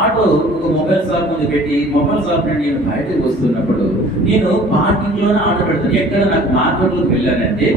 ఆటో ఒక మొబైల్ షాప్ ముందు పెట్టి మొబైల్ షాప్ నుండి నేను బయటకు వస్తున్నప్పుడు నేను పార్కింగ్ లోనే ఆటో పెడతాను. ఎక్కడ నాకు మార్కెట్లోకి వెళ్ళానంటే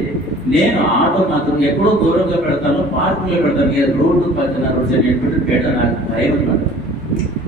నేను ఆటో మాత్రం ఎక్కడో దూరంగా పెడతాను, పార్కింగ్ లో పెడతాను. రోడ్డు పక్కన పెట్టడం నాకు భయం అనమాట.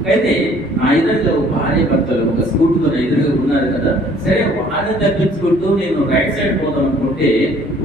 అయితే నా ఎదురుగా భార్య భర్తలు ఒక స్కూటీతో ఎదురుగా ఉన్నారు కదా, సరే వారిని తప్పించుకుంటూ నేను రైట్ సైడ్ పోతాం అనుకుంటే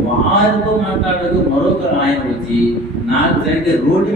వారితో మాట్లాడదు మరొక ఆయన వచ్చి నాకు జరిగే రోడ్డు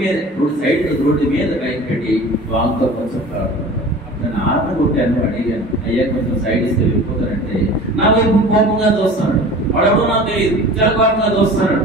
మీద బైక్ పెట్టి వాళ్ళతో కొంచెం నేను ఆత్మ కొట్టాను. అడిగాను, అయ్యా కొంచెం సైడ్ ఇస్తే వెళ్ళిపోతానంటే నా వైపు కోపంగా చూస్తాడు. వాడెవడో నాకు తెలియదు, చాలా కోపంగా చూస్తాడు.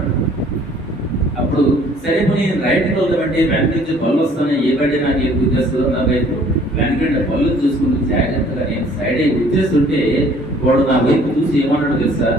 అప్పుడు సరే నేను రైట్కి వెళ్తామంటే వెనక నుంచి పళ్ళు వస్తాను, ఏ బండి నాకు ఎక్కువ చేస్తుందో నా వైపు వెనకంటే పళ్ళు చూసుకుంటూ జాగ్రత్తగా నేను సైడ్ అయ్యి వచ్చేస్తుంటే వాడు నా వైపు చూసి ఏమన్నాడు తెలుసా,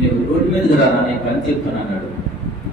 నేను రోడ్డు మీదకి రానా, నేను పని చెప్తాను అన్నాడు.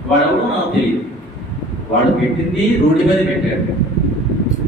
వాడు ఎవడో నాకు తెలియదు. వాడు పెట్టింది రోడ్డు మీద పెట్టాడు.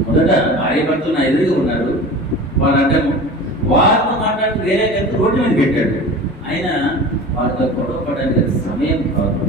మొదట భార్య భర్తలు నా ఎదురుగా ఉన్నారు. వాడు అంటాము వారితో మాట్లాడి వేరే వ్యక్తి రోడ్డు మీద పెట్టాడు. అయినా వారితో గొడవ పడడానికి సమయం కాదు.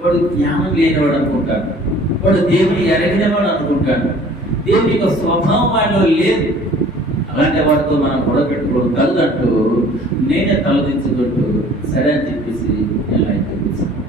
వాడు జ్ఞానం లేనివాడు అనుకుంటాడు, వాడు దేవుని ఎరగినవాడు అనుకుంటాడు. దేవుని యొక్క స్వభావం వాడిలో లేదు. అలాంటి వాడితో మనం గొడవ పెట్టుకోవడం తల్లిదంటూ నేనే తలదించుకుంటూ సరే అని చెప్పేసి ఎలా చూపిస్తాను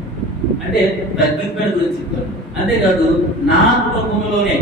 అంటే తగ్గిపోయిన గురించి చెప్తాను. అంతేకాదు నా కుటుంబంలోనే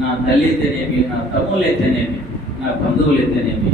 నా తల్లి అయితేనేమి, నా తమ్ముళ్ళు అయితేనేమి, నా బంధువులు అయితేనేమి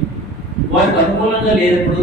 వారికి అనుకూలంగా లేనప్పుడు,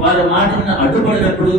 వారి మాటను అడ్డుపడినప్పుడు,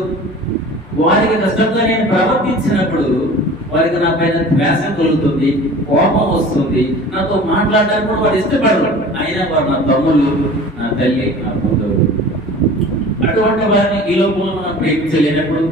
వారికి కష్టంగా నేను ప్రవర్తించినప్పుడు వారికి నా పైన ద్వేషం కలుగుతుంది, కోపం వస్తుంది. నాతో మాట్లాడడానికి కూడా వాడు ఇష్టపడరు. అయినా వారు నా తమ్ముళ్ళు, నా తల్లి, నా బంధువులు. అటువంటి వారిని ఈ లోపల మనం ప్రేమించలేనప్పుడు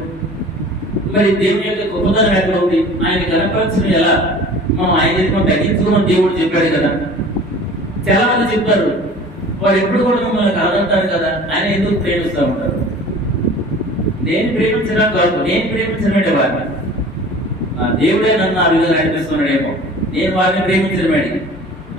మరి దేవుని యొక్క గొప్పతనం ఎక్కడ ఉంది? ఆయన కనపరచడం ఎలా? మనం ఆయన తగ్గించుకున్నాం దేవుడు చెప్పాడు కదా. చాలా మంది చెప్తారు వారు ఎప్పుడు కూడా మిమ్మల్ని కాదంటారు కదా, ఆయన ఎందుకు ప్రేమిస్తూ ఉంటారు? నేను ప్రేమించడం కాదు, నేను ప్రేమించడమే వారిని. నా దేవుడే నన్ను ఆ విధంగా నడిపిస్తున్నాడేమో, నేను వారిని ప్రేమించడమే.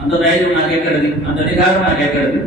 అంత ధైర్యం నాకెక్కడది, అంత అధికారం నాకెక్కడది.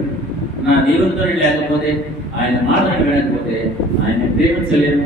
నా దేవునితో లేకపోతే, ఆయన మాటను వినకపోతే ఆయన ప్రేమించలేను.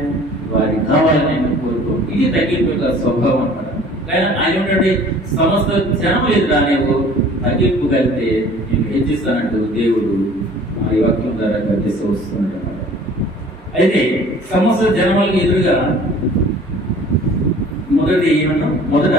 వారికి కావాలని ఆయన కోరుకో. ఇది తగ్గింపు యొక్క స్వభావం అన్నమాట. కానీ ఆయన ఉన్నటువంటి సమస్త జనం ఎదురా నీవు తగ్గింపు కలిగితే నేను హెచ్చిస్తానంటూ దేవుడు ఈ వాక్యం ద్వారా గర్తిస్తూ వస్తున్నాడు అన్నమాట. అయితే సమస్త జనములకు ఎదురుగా మొదట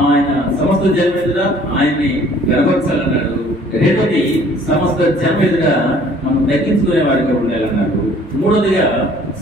ఆయన సమస్త జనం ఎదురా ఆయన్ని గర్వపరచాలన్నాడు. రెండోది సమస్త జనం ఎదురా మనం తగ్గించుకునే వాడిగా ఉండాలన్నాడు. మూడోదిగా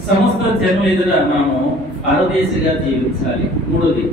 సమస్త జనం ఎదురా మనము పరదేశిగా జీవించాలి. మూడోది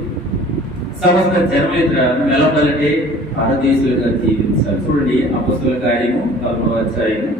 సమస్త జనం ఎదురా మనం ఎలా ఉండాలంటే పరదేశులుగా జీవించాలి. చూడండి అపొస్తలుల కార్యము 13వ అధ్యాయము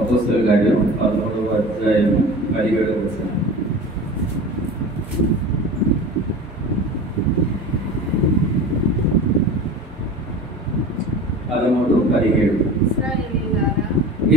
అపొస్తలుల కార్యం 13వ అధ్యాయము 17వ వచనం.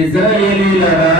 ఇశ్రాయేలీయులారా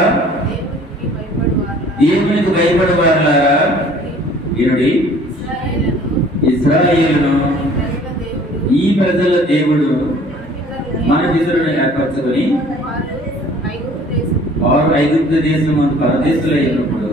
దేవునికి భయపడువారులారా వినుడి, ఇశ్రాయేలును ఈ ప్రజల దేవుడు మన పితరులను ఏర్పరచుకొని వారు ఐగుప్తు దేశం మందు పరదేశులు అయినప్పుడు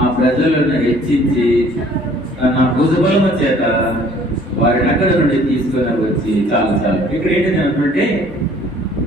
ఆ ప్రజలను హెచ్చించి తన భుజబలము చేత వారిని అక్కడ నుండి తీసుకొని వచ్చి చాలు ఇక్కడ ఏంటంటే అంటే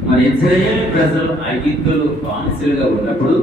మన ఇశ్రాయేలు ప్రజలు ఐగుప్తులు బానిసలుగా ఉన్నప్పుడు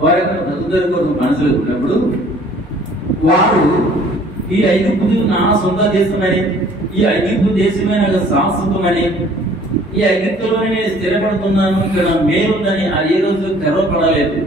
వారి బ్రతుకుదల కోసం మనసులు ఉన్నప్పుడు వారు ఈ ఐగుప్తు నా సొంత దేశమని, ఈ ఐగుప్తు దేశమే నాకు శాశ్వతమని, ఈ ఐగుప్తులోనే నేను స్థిరపడుతున్నాను, ఇక్కడ మేలుందని ఏ రోజు గర్వపడలేదు.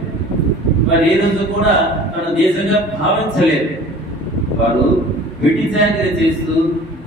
వారు ఏ రోజు కూడా తన దేశంగా భావించలేదు. వారు వెట్టి చాకరీ చేస్తూ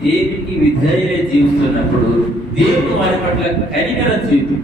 దేవునికి విధేయులై జీవిస్తున్నప్పుడు దేవుడు వారి పట్ల కనికరం చూపి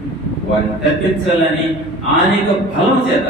వారిని తప్పించాలని అనేక బలం చేత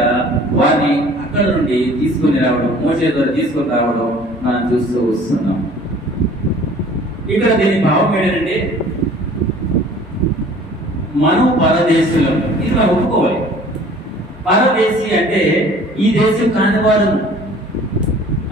వారిని అక్కడ నుండి తీసుకొని రావడం, మోషే ద్వారా తీసుకొని రావడం మనం చూస్తూ వస్తున్నాం. ఇక్కడ దీని భావం ఏంటంటే మనం పరదేశులం. ఇది మనం ఒప్పుకోవాలి. పరదేశీ అంటే ఈ దేశం కానివారు,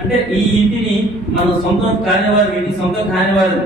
అంటే ఈ ఇంటిని మనం సొంతం కానివారు, ఇంటికి సొంతం కానివారు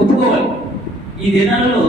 ఒప్పుకోవాలి. ఈ దినాలలో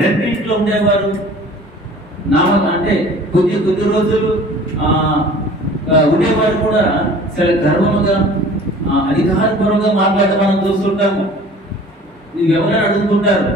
రెండింట్లో ఉండేవారు అంటే కొద్ది రోజులు ఉండేవారు కూడా చాలా గర్వంగా అధికారపూర్వకంగా మాట్లాడడం మనం చూస్తుంటాము. నువ్వు ఎవరైనా అడుగుతుంటారు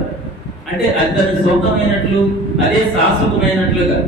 అంటే అది దానికి సొంతమైనట్లు, అదే శాశ్వతమైనట్లుగా.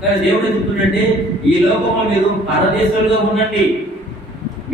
కానీ దేవుడు చెప్తుందంటే ఈ లోకంలో మీరు పరదేశులుగా ఉండండి.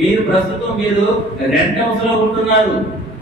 మీరు ప్రస్తుతం మీరు రెంట్ హౌస్ లో ఉంటున్నారు.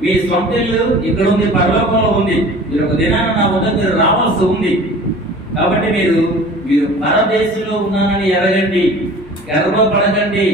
మీ సొంత ఇల్లు ఇక్కడ ఉంది, పరలోకంలో ఉంది. మీరు ఒక దినాన నా వద్ద మీరు రావాల్సి ఉంది. కాబట్టి మీరు పరదేశంలో ఉన్నానని ఎరగండి, గర్వపడకండి.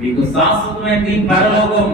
మీకు శాశ్వతమైనది పరలోకం,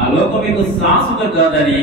ఆ లోకం మీకు శాశ్వతం కాదని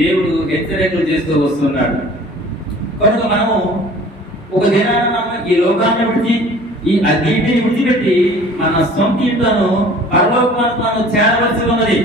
దేవుడు హెచ్చరికలు చేస్తూ వస్తున్నాడు. కనుక మనము ఒక దినాన ఈ లోకాన్ని విడిచి, ఈ అగ్నిని విడిచిపెట్టి మన సొంత ఇంట్లోను పరలోకాన్ని మనం చేరవలసి ఉన్నది.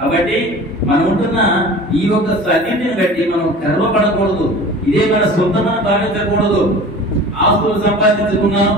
కాబట్టి మనం ఉంటున్న ఈ యొక్క సత్యని బట్టి మనం గర్వపడకూడదు. ఇదే మన సొంతమని భావించకూడదు. ఆస్తులు సంపాదించుకున్నాం,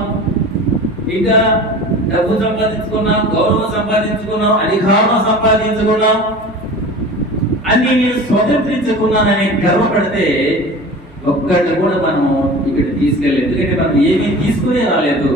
ఇంకా డబ్బు సంపాదించుకున్నాం, గౌరవం సంపాదించుకున్నాం, అధికారం సంపాదించుకున్నాం, అన్ని నేను స్వతంత్రించుకున్నానని గర్వపడితే ఒక్కళ్ళు కూడా మనం ఇక్కడ తీసుకెళ్ళలేదు. ఎందుకంటే మనం ఏమీ తీసుకుని రాలేదు,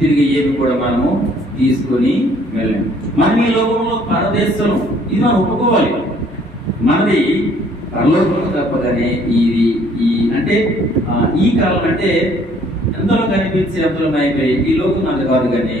తిరిగి ఏమి కూడా మనము తీసుకుని వెళ్ళాము. మనం ఈ లోకంలో పరదేశం, ఇది మనం ఒప్పుకోవాలి. మనది పరలోకం తప్పగానే ఈ అంటే ఈ కాలం అంటే ఎంతలో కనిపించే ఎంతలో అయిపోయి ఈ లోకం మనకు కాదు, కానీ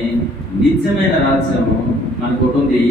నిత్యమైన రాజ్యము మనకు ఉంది.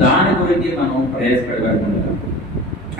దాని గురించి మనం ప్రయాసపడబడుతున్నాం.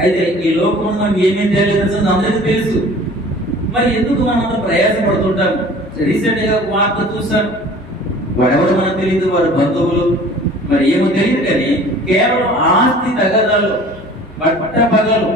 అయితే ఈ లోకంలో మనం ఏమేమి తెలియదు అందరికీ తెలుసు. మరి ఎందుకు మనం ప్రయాసపడుతుంటాం? రీసెంట్ గా వార్త చూసాం. వారెవరు మనకు తెలియదు, వారి బంధువులు మరి ఏమో తెలియదు, కానీ కేవలం ఆస్తి తగాదాలు, పట్టపగలు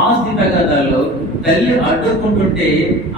ఆస్తి తగాదాల్లో తల్లి అడ్డుకుంటుంటే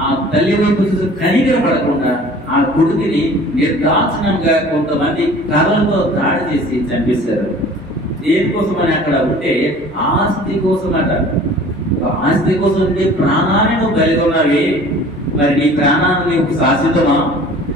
ఆ తల్లి వైపు కనికర పడకుండా ఆ కొడుకుని నిర్దాక్షిణంగా కొంతమంది కర్రలతో దాడి చేసి చంపేశారు. దేనికోసం అని అక్కడ ఉంటే ఆస్తి కోసం అట. ఆస్తి కోసం ఉంటే ప్రాణాన్ని నువ్వు కలిగి ఉన్నావి. మరి నీ ప్రాణాన్ని నీకు శాశ్వతమా?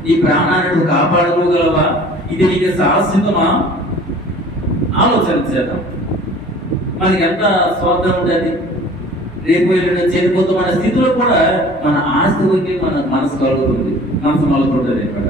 నీ ప్రాణాన్ని నువ్వు కాపాడుకోగలవా? ఇది నీకు శాశ్వతమా? ఆలోచన చేద్దాం. మనకి ఎంత స్వార్థం ఉంటుంది. రేపు చేరిపోతూ మన స్థితిలో కూడా మన ఆస్తి గురించి మన మనసు కలుగుతుంది, మనసు మొదలుకుంటుంది అనమాట.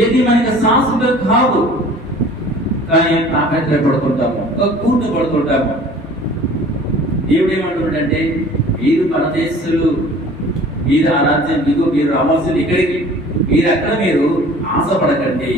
ఏది మనకి శాశ్వతం కాదు, కానీ తాపత్రయపడుతుంటాము, కూర్టు పడుతుంటాము. దేవుడు ఏమంటున్నాడంటే, మీరు పరదేశులు, మీరు ఆ రాజ్యం మీకు మీరు రావాల్సింది ఇక్కడికి, మీరు అక్కడ మీరు ఆశపడకండి.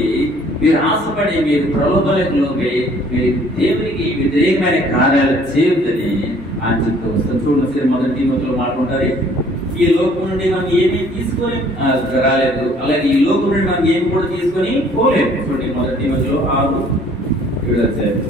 మీరు ఆశపడి మీరు ప్రలోభాలలోకి మీరు దేవునికి వ్యతిరేకమైన కార్యాలు చేయొద్దని ఆయన చెప్తూ వస్తారు. చూడండి, మొదటి తిమోతిలో మాట్లాడుకుంటారు, ఈ లోకం నుండి మనం ఏమీ తీసుకొని రాలేదు, అలాగే ఈ లోకం నుండి మనం ఏమి కూడా తీసుకొని పోలేదు. చూడండి, మొదటి తిమోతిలో 6:7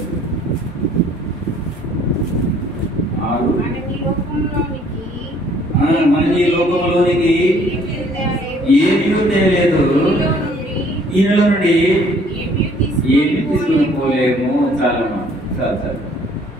మనం ఈ లోకంలోనికి ఏమీ తేలేదు, ఈయనలో నుండి ఏమీ తీసుకుని పోలేము. చాలా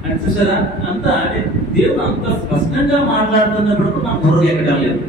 అని చూసారా, అంతా అంటే దేవుడు అంత స్పష్టంగా మాట్లాడుతున్నప్పుడు మనం బుర్ర ఎక్కడం లేదు.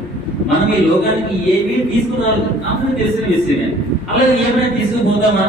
మనం ఈ లోకానికి ఏమీ తీసుకురాలేదు, అందరికీ తెలిసిన విషయమే. అలాగే ఏమైనా తీసుకుపోతామా?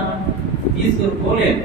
తీసుకుని పోలేము.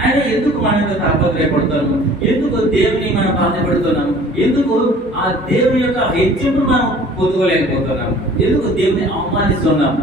ఆయన ఎందుకు మన యొక్క తాపత్రయపడతాము? ఎందుకు దేవుని మనం బాధపడుతున్నాము? ఎందుకు ఆ దేవుని యొక్క హెచ్చింపును మనం పొందుకోలేకపోతున్నాము? ఎందుకు దేవుని అవమానిస్తున్నాము?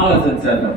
ఆలోచించాలి.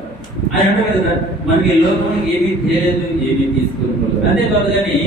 ఆయన అంటే కదా, మనకి లోకానికి ఏమీ తెలియదు, ఏమీ తీసుకోలేదు. అంతేకాదు కానీ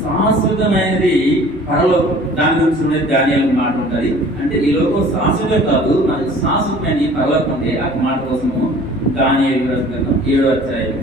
శాశ్వతమైనది పరలోకం. దాని గురించి దానియాలు మాట ఉంటుంది. అంటే ఈ లోకం శాశ్వతం కాదు, మనకి శాశ్వతమైన పరలోకం ఉంది. ఆ మాట కోసము దానియాలు 7వ అధ్యాయం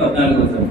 14వ వచనం.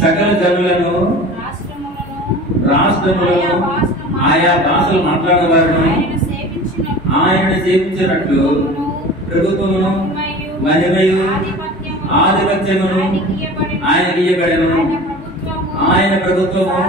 సకల జనులను రాష్ట్రములను ఆయా భాషలు మాట్లాడే వారిని ఆయనను సేవించినట్లు ప్రభుత్వమును మహిమయు ఆధిపత్యమును ఆయనకి ఇయ్యబడెను. ఆయన ప్రభుత్వము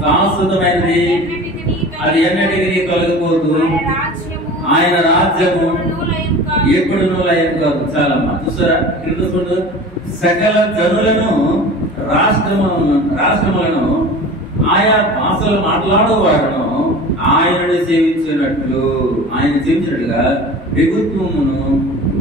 శాశ్వతమైనది, అది ఎన్నటికీ కలుగుపోదు. ఆయన రాజ్యము ఎప్పుడునూ లయం కాదు. చాలా చూసారా, సకల జనులను రాష్ట్రములను ఆయా భాషలు మాట్లాడేవారును ఆయనను సేవించినట్లుగా ప్రభుత్వమును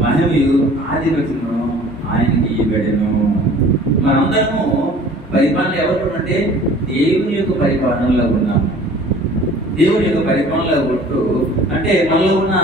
మహిమయు ఆధిపత్యమును ఆయనకి ఇవ్వబడెను. మనందరము పరిపాలన ఎవరు అంటే దేవుని యొక్క పరిపాలనలో ఉన్నాము. దేవుని యొక్క పరిపాలనలో ఉంటూ అంటే మనలో ఉన్న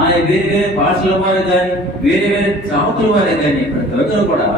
ఆయన వేరే వేరే భాషల వారే కానీ వేరే వేరే జాతుల వారే కానీ ప్రతి ఒక్కరు కూడా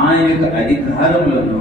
ఆయన యొక్క అధికారంలోను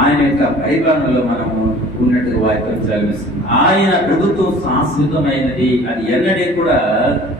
ఆయన యొక్క పరిపాలనలో మనము ఉన్నట్టుగా వాక్యం చదివిస్తుంది. ఆయన ప్రభుత్వం శాశ్వతమైనది, అది ఎన్నడూ కూడా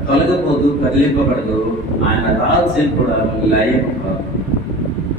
తొలగిపోదు, కదిలింపబడదు. ఆయన రాజ్యం కూడా లయం కాదు.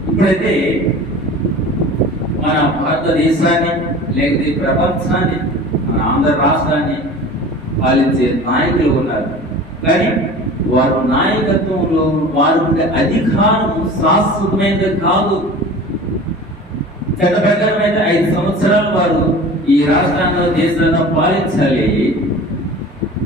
ఇప్పుడైతే మన భారతదేశాన్ని లేకపోతే ప్రపంచాన్ని, మన ఆంధ్ర రాష్ట్రాన్ని పాలించే నాయకులు ఉన్నారు. కానీ వారు నాయకత్వంలో వారు ఉండే అధికారం శాశ్వతమైనది కాదు. చట్ట ప్రకారం అయితే 5 సంవత్సరాలు వారు ఈ రాష్ట్రాన్ని దేశాన్ని పాలించాలి.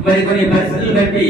మరి కొన్ని పరిస్థితులు బట్టి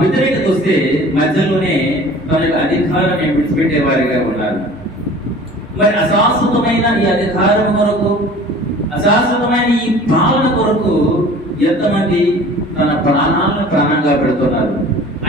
వ్యతిరేకత వస్తే మధ్యలోనే తన యొక్క అధికారాన్ని విడిచిపెట్టే వారిగా ఉన్నారు. మరి అశాశ్వతమైన ఈ అధికారం కొరకు, అశాశ్వతమైన ఈ పాలన కొరకు ఎంతమంది తన ప్రాణాలను ప్రాణంగా పెడుతున్నారు,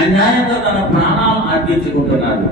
అన్యాయంగా తన ప్రాణాలను అర్పించుకుంటున్నారు,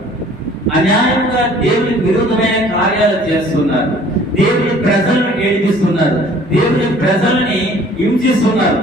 అన్యాయంగా దేవునికి విరుద్ధమైన కార్యాలు చేస్తున్నారు, దేవుని ప్రజలను ఏడిపిస్తున్నారు, దేవుని ప్రజలని హింసిస్తున్నారు.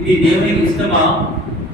ఇది దేవునికి ఇష్టమా?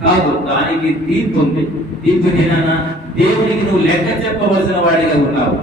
కాదు. దానికి తీర్పు ఉంది. తీర్పు ఏదైనా దేవునికి నువ్వు లెక్క చెప్పవలసిన వాడిగా ఉన్నావు.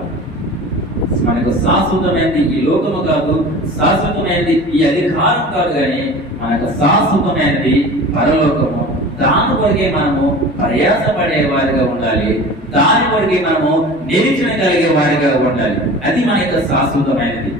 మనకు శాశ్వతమైనది ఈ లోకము కాదు, శాశ్వతమైనది ఈ అధికారం కాదు, కానీ మనకు శాశ్వతమైనది పరలోకము. దాని కొరకే మనము ప్రయాసపడే వారిగా ఉండాలి, దాని కొరకే మనము నిరీక్షణ కలిగే వారిగా ఉండాలి. అది మన యొక్క శాశ్వతమైనది.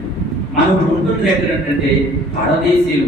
మనం ఉంటుంది ఎక్కడంటే పరదేశీయులు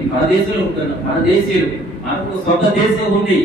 ఉంటున్నాం. పరదేశీయులు మనకు సొంత దేశం ఉంది,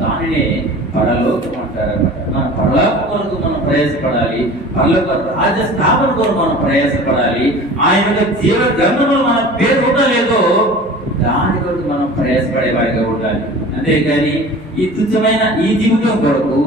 దానినే పరలోకం అంటారన్నమాట. మన పరలోక కొరకు మనం ప్రయాసపడాలి, పరలోక రాజ్య స్థాపన కొరకు మనం ప్రయాసపడాలి. ఆయన యొక్క జీవ గ్రంథంలో మన పేరు ఉండలేదో దాని కొరకు మనం ప్రయాసపడే వారిగా ఉండాలి. అంతేగాని ఈ తుచ్చమైన ఈ జీవితం కొరకు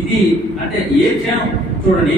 ఇది అంటే ఏ క్షణం చూడండి,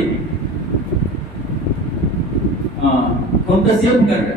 కొంతసేపు కంటే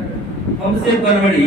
కొంతసేపు కనబడి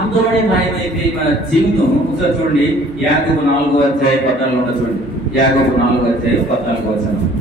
అందులోనే మాయమైపోయి మన జీవితం. ఒకసారి చూడండి, యాకోబు 4:14 ఉంటుంది చూడండి. యాకోబు 4:14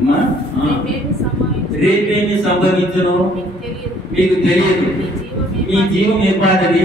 అమ్మా, రేపేమి సంభవించును మీకు తెలియదు. మీ జీవం ఏర్పాటది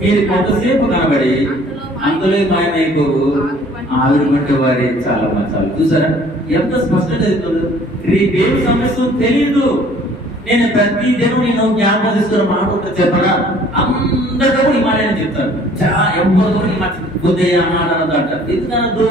మీరు కొంతసేపు కనబడి అందులో మాయమైపోవు ఆవిరి వంటి వారి చాలా మంచాలు. చూసారా ఎంత స్పష్టంగా చెప్తుంది. రేపేమి సమస్య తెలియదు. నేను ప్రతి దినం నేను జ్ఞాపకం తీసుకున్న మాట ఒకటి చెప్పనా, అందరితో కూడా ఈ మాట నేను చెప్తాను. చాలా ఎవరితో ఈ మాట బుద్ధి ఆ మాట అంటారు. ఎందుకు అనద్దు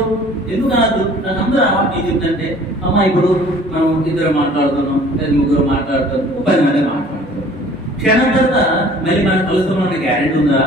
నాకు అందరూ ఆ మాట నేను చెప్తుంటే, అమ్మా ఇప్పుడు మనం ఇద్దరు మాట్లాడుతున్నాం లేదా ముగ్గురు మాట్లాడుతాం, 10 మంది మాట్లాడుతాం. క్షణం తర్వాత మరి మనం కలుస్తామన్న గ్యారెంటీ ఉందా?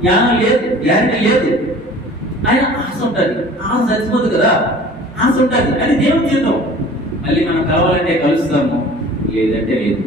జ్ఞానం లేదు, గ్యారెంటీ లేదు. ఆయన ఆశ ఉంటుంది, ఆశ చచ్చిపోదు కదా, ఆశ ఉంటుంది. అది దేవుని జీవితం. మళ్ళీ మనం కలవాలంటే కలుస్తాము, లేదంటే లేదు.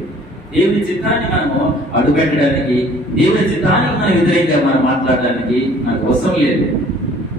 దేవుని చిత్తాన్ని మనము అడుగుపెట్టడానికి, దేవుని చిత్తానికి మనం వ్యతిరేకంగా మనం మాట్లాడడానికి మనకు అవసరం లేదు.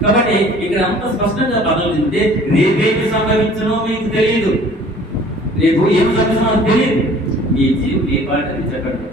కాబట్టి ఇక్కడ అంత స్పష్టంగా పదవులు చెప్తే రేపేమి సంభవించనో మీకు తెలియదు. రేపు ఏమి సంభవించనో తెలియదు. మీ జీవం ఏ పాట చెప్పండి.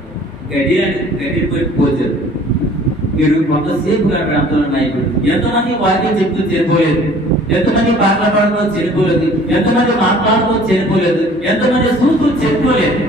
గడ్డి పోచారు. మీరు కొంతసేపు ప్రాంతంలో ఉన్నాయి. ఎంతమంది వాక్యం చెప్తూ చనిపోలేదు, ఎంతమంది పాటలు పాడుతూ చనిపోలేదు, ఎంతమంది మాట్లాడుతూ చనిపోలేదు, ఎంతమంది చూస్తూ చనిపోలేదు.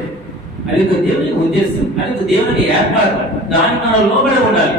అది దేవునికి ఉద్దేశం, అది దేవునికి ఏర్పాటు. దానికి మనం లోబడి ఉండాలి.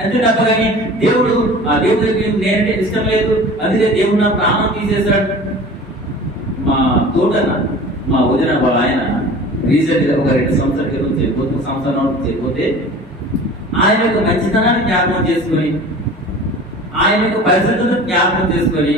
అంతే తప్ప కానీ దేవుడు ఆ దేవుడికి నేనంటే ఇష్టం లేదు, అందుకే దేవుడు నా ప్రాణం తీసేశాడు. మా తోటన మా వదిన వాళ్ళ ఆయన రీసెంట్ గా ఒక 2 సంవత్సరాల క్రితం చనిపోతే ఆయన యొక్క మంచితనాన్ని జ్ఞాపకం చేసుకొని, ఆయన యొక్క పరిస్థితులను జ్ఞాపకం చేసుకొని,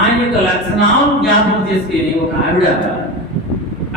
ఆయన యొక్క లక్షణాలను జ్ఞాపకం చేసుకొని ఒక ఆవిడ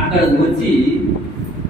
అక్కడ వచ్చి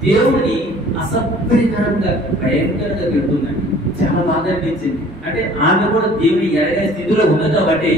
దేవుడిని అసభ్యకరంగా భయంకరంగా పెడుతుందండి. చాలా బాగా అనిపించింది. అంటే ఆమె కూడా దేవుని ఎరగని స్థితిలో ఉంది కాబట్టి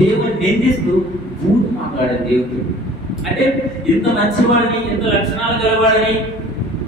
దేవుని నిందిస్తూ బూతు మాట్లాడే దేవుడు. అంటే ఇంత మంచివాడిని, ఇంత లక్షణాలు గలవాడిని,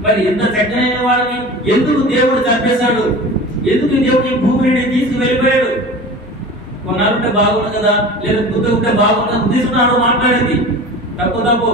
మరి ఎంత చక్కనైన వాడిని ఎందుకు దేవుడు చంపేశాడు? ఎందుకు దేవుడిని భూమిని తీసుకు వెళ్ళిపోయాడు? కొన్నాళ్ళుంటే బాగుంది కదా, లేదా బుద్ధి ఉంటే బాగుందని ఉద్దేశిస్తున్నాడు మాట్లాడింది. తప్పు.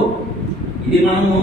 ఇది మనము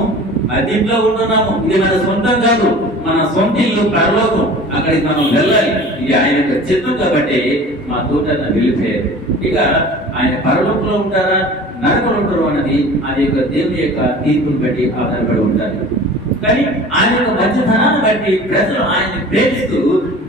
అదింట్లో ఉంటున్నాము. ఇది మన సొంతం కాదు, మన సొంత ఇల్లు పరలోకం. అక్కడికి మనం వెళ్ళాలి. ఇది ఆయన యొక్క చిత్తం కాబట్టి మా తోట వెళ్ళిపోయారు. ఇక ఆయన పరలోకంలో ఉంటారా నరకంలో ఉంటారు అన్నది అది యొక్క దేవుని యొక్క తీర్పును బట్టి ఆధారపడి ఉంటారు. కానీ ఆయన యొక్క మంచితనాన్ని బట్టి ప్రజలు ఆయన్ని ప్రేమిస్తూ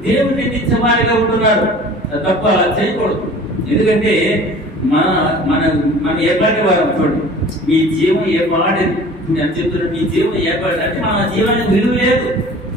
దేవుని నిందించే వారిగా ఉంటున్నారు. తప్ప అలా చేయకూడదు. ఎందుకంటే మన ఏపాటి వారు చూడండి, మీ జీవం ఏ పాటి నేను చెప్తున్నాను. మీ జీవం ఏ పాటి అంటే మన జీవానికి విలువ లేదు,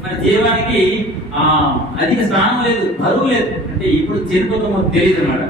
మన జీవానికి అధిక స్థానం లేదు, బరువు లేదు. అంటే ఇప్పుడు చనిపోతామో తెలియదు అన్నమాట.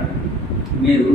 మీరు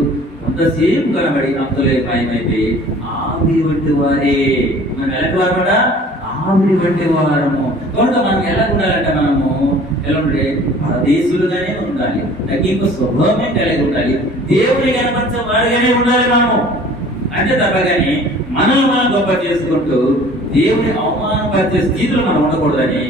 అంతసేపు కనబడి అంతలే మాయమైతే ఆవిరి వంటి వారే. మనం ఎలాంటి వారమాట? ఆవిరి వంటి వారము. కాబట్టి మనం ఎలా ఉండాలంటే మనము ఎలా ఉండే పరదేశులుగానే ఉండాలి, తగ్గింపు స్వభావమే కలిగి ఉండాలి, దేవుని కనపరిచే వారిగానే ఉండాలి మనము. అంతే తప్ప కానీ మనల్ని మనం గొప్ప చేసుకుంటూ దేవుని అవమానపరిచే స్థితిలో మనం ఉండకూడదని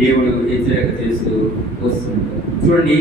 దేవుడు హెచ్చరిక చేస్తూ వస్తుంటాడు. చూడండి,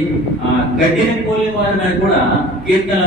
గడ్డిని పోలిన వారిని కూడా కీర్తన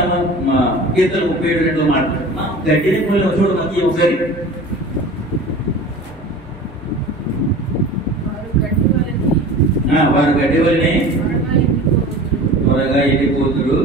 37:2 మాట్లాడుతున్నాం. గడ్డిని పోలిన చూడ మనకి ఒకసారి వారు గడ్డి వల్లనే త్వరగా ఎండిపోతురు,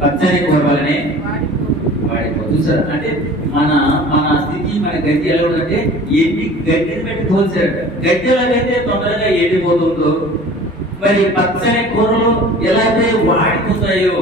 పచ్చని కూర వల్లనే వాడిపోతుంది. చూసారు అంటే మన స్థితి, మన గడ్డి ఎలా ఉందంటే గడ్డిని పెట్టి పోల్చారట. గడ్డి ఎలాగైతే తొందరగా ఎండిపోతుందో, మరి పచ్చని కూరలు ఎలా అయితే వాడిపోతాయో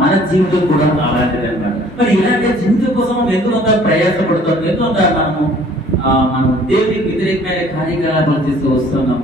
మన జీవితం కూడా అలాంటిది అన్నమాట. మరి ఇలాంటి జీవితం కోసం ఎందుకంత ప్రయాసపడతాం, ఎందుకంత మనం దేవునికి వ్యతిరేకమైన కార్యకలాపాలు చేస్తూ వస్తున్నాం.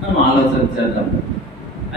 మనం ఆలోచన చేద్దాం.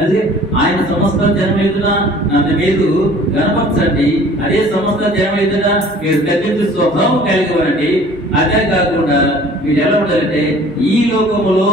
అదే ఆయన సమస్త జనం ఎదుట నన్ను మీరు గణపరచండి, అదే సమస్త జనం ఎదుట మీరు తగ్గించే స్వభావం కలిగివ్వండి. అదే కాకుండా మీరు ఎలా ఉండాలంటే ఈ లోకములో,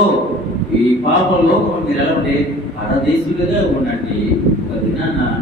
ఈ పాప లోకము మీరు ఎలా ఉంటే పరదేశులుగా ఉండండి,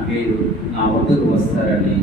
మీరు నా వద్దకు వస్తారని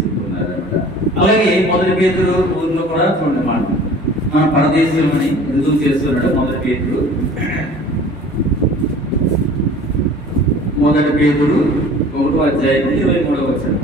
చెప్తున్నారు అనమాట. అలాగే 1 పేతురు ఊర్లో కూడా చూడండి మాట మన పరదేశులని రుజువు చేస్తున్నాడు. 1 పేతురు 1 పేతురు 1వ అధ్యాయం 23వ వచనం.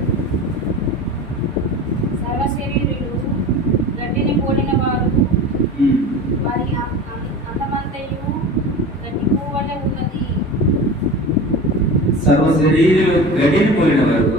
సర్వ శరీరులు గడ్డిని పోలిన వారు,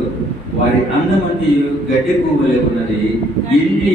వారి అందమంతి గడ్డి పువ్వులే ఉన్నది, ఇంటి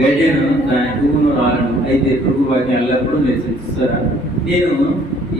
గడ్డెను దాని పువ్వును రాలను. అయితే ప్రభు వారిని ఎల్లప్పుడూ నేను చూస్తారా. నేను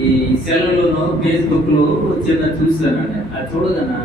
ఈ సెల్లోనూ ఫేస్బుక్ లో చిన్న చూస్తానండి. అది చూడగానే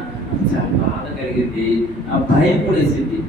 చాలా బాధ కలిగింది, ఆ భయం కూడా వేసింది.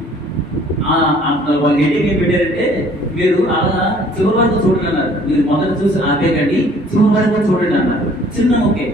వాళ్ళు ఎడిట్ ఏం పెట్టారంటే, మీరు అలా చివరి వరకు చూడండి అన్నారు. మీరు మొదట చూసి ఆపే కండి, చివరి వరకు చూడండి అన్నారు. చిన్న ఓకే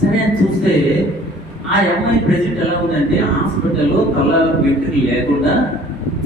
సరే అని చూస్తే ఆ అమ్మాయి ప్రెజెంట్ ఎలా ఉందంటే హాస్పిటల్లో తల వెంట్రుకలు లేకుండా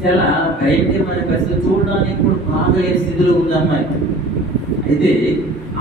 చాలా భయంకరమైన పరిస్థితి, చూడడానికి కూడా బాగలేని స్థితిలో ఉంది అమ్మాయి. అయితే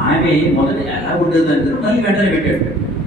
ఆమె మొదట ఎలా ఉండేది అంటే మళ్ళీ వెంటనే పెట్టాడు.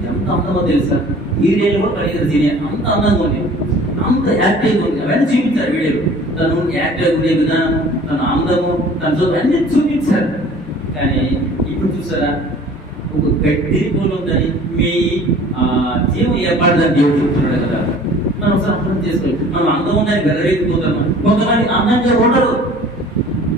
ఎంత అందమో తెలుసా, వీడియోలో కూడా కలిగిన సీనియర్ అంత అందంగా ఉంది, అంత యాక్టివ్గా ఉంది. అవన్నీ చూపించారు వీడియోలో. తను యాక్టివ్గా ఉండే విధానం, తన అందము, తన చదువు అన్ని చూపించారు. కానీ ఇప్పుడు చూసారా, ఒక గడ్డి పూలు ఉందని మీ జీవం ఏర్పడదని దేవుడు చెప్తున్నాడు కదా. మనం అర్థం చేసుకోవాలి. మనం అందం ఉందని గర్వెత్తిపోతామా? కొంతమంది అందంగా ఉండరు,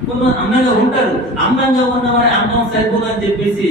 కొంతమంది అందంగా ఉంటారు. అందంగా ఉన్నవారి అందం సరిపోదని చెప్పేసి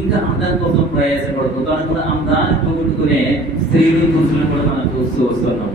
ఇంకా అందం కోసం ప్రయాసపడుతుంది. తను కూడా అందాన్ని పోగొట్టుకునే స్త్రీలు పురుషులను కూడా మనం చూస్తూ వస్తున్నాం.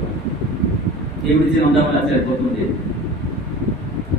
దేవుడి ఇచ్చిన అందం అలా సరిపోతుంది.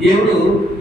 దేవుడు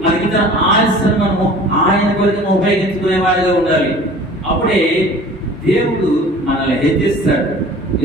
మనకి ఆశను మనము ఆయన కొరకు ఉపయోగించుకునే వాడిగా ఉండాలి. అప్పుడే దేవుడు మనల్ని హెచ్చిస్తాడు.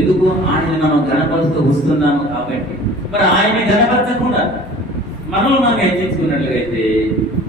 ఎందుకు? ఆయన మనం గణపరుస్తూ వస్తున్నాము కాబట్టి. మరి ఆయన్ని గణపరచకుండా మనల్ని మనం హెచ్చించుకున్నట్లయితే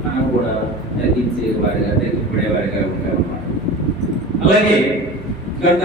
మనం కూడా తగ్గించేవాడిగా తగ్గిపడేవాడిగా ఉంటామన్నమాట. అలాగే కనుక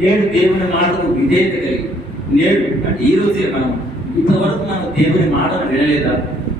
నేడు దేవుని మాటకు విధేయత కలిగి, నేడు అంటే ఈ రోజే మనం ఇంతవరకు మనం దేవుని మాటను వినలేదా?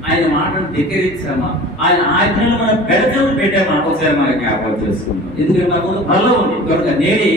ఆయన మాటను ధిక్కరించామా? ఆయన ఆజ్ఞలు మనం పెడతలు పెట్టామా? ఒకసారి మనం జ్ఞాపకం చేసుకున్నాం. ఎందుకంటే మన ముందు బలం ఉంది కనుక నేడే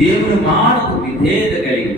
దేవుని మాటకు విధేయత కలిగి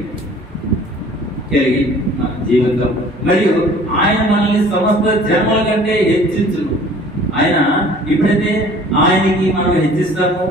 మన జీవితం మరియు ఆయన మనల్ని సమస్త జన్మల కంటే హెచ్చించును. ఆయన ఎప్పుడైతే ఆయనకి మనం హెచ్చిస్తామో,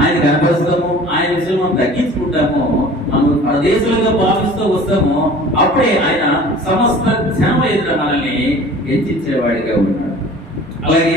ఆయన కనపరుస్తామో, ఆయన విషయంలో మనం తగ్గించుకుంటామో, మనం పరదేశులుగా భావిస్తూ వస్తామో, అప్పుడే ఆయన సమస్త జన్మల ఎదుట మనల్ని హెచ్చించేవాడిగా ఉన్నాడు. అలాగే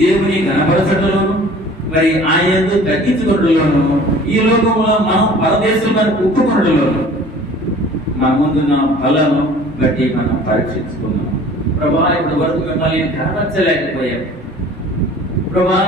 దేవుని కనపరచడంలోను మరి ఆయన తగ్గించుకోవడంలోను, ఈ లోకంలో మనం పరదేశులను ఒప్పుకోవడంలోను మన ముందున్న బలను బట్టి మనం పరీక్షించుకున్నాం. ప్రభా ఇప్పటి వరకు మిమ్మల్ని కనపరచలేకపోయాం. ప్రభా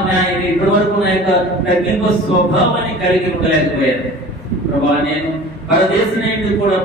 ఇప్పటి వరకు నా యొక్క తగ్గింపు స్వభావాన్ని కలిగి ఉండలేకపోయాను. ప్రభా నేను పరదేశిని కూడా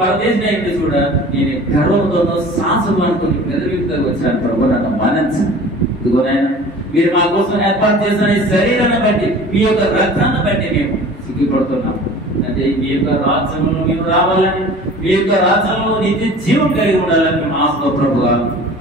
నేను గర్వంతోనూ సాహసం అనుకుని పెదవితో వచ్చాను. ప్రభు నన్ను మన్నించండి. ఇదిగో నాయన, మీరు మా కోసం ఏర్పాటు చేసిన ఈ శరీరాన్ని బట్టి, మీ యొక్క రక్తాన్ని బట్టి మేము సిగ్గుపడుతున్నాము. అంటే మీ యొక్క రాజ్యంలో మేము రావాలని, మీ యొక్క రాజ్యంలో నిత్య జీవం కలిగి ఉండాలని మేము ఆశతో ప్రభుగా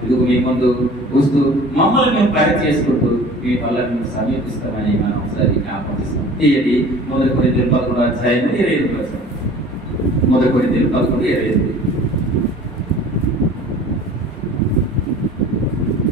ఇదిగో మీ ముందు వస్తూ మమ్మల్ని మేము పరీక్ష చేసుకుంటూ మీ వల్ల మేము సమీపిస్తామని మనం ఒకసారి జ్ఞాపకం చేస్తాం. ఇది 1 కొరింథీయుల 11వ అధ్యాయం 25వ వచనం. 1 కొరింథీయుల 11:25.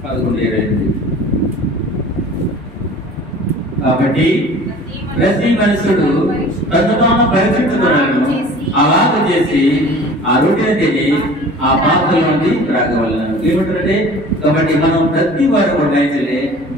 11:25. కాబట్టి ప్రతి మనుషుడు తను తాను పరీక్షించుకున్నాను, అలాగ చేసి ఆ రొట్టెని తిని ఆ పాత్రలో నుండి త్రాగవలెను. ఏమంటారంటే, కాబట్టి మనం ప్రతి వారు కూడా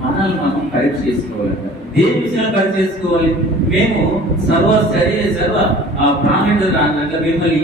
మనల్ని మనం పరీక్ష చేసుకోవాలంట. దేని విషయాలు పరీక్ష చేసుకోవాలి? మేము సర్వ ప్రాణుల మిమ్మల్ని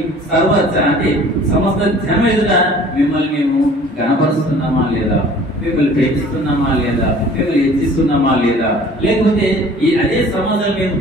అంటే సమస్త జనం ఎదుట మిమ్మల్ని మేము గణపరుస్తున్నామా లేదా, మిమ్మల్ని ప్రేమిస్తున్నామా లేదా, మిమ్మల్ని హెచ్చిస్తున్నామా లేదా, లేకపోతే ఈ అదే సమాజాన్ని మేము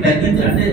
అంటే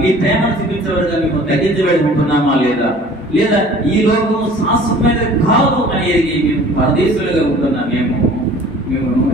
మీ ప్రేమను చూపించేవారుగా మేము తగ్గించబడి ఉంటున్నామా లేదా, లేదా ఈ లోకం శాశ్వతమైన కాదు అనేది మేము పరదేశులుగా ఉంటున్నా మేము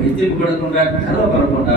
హెచ్చింపబడకుండా గర్వపడకుండా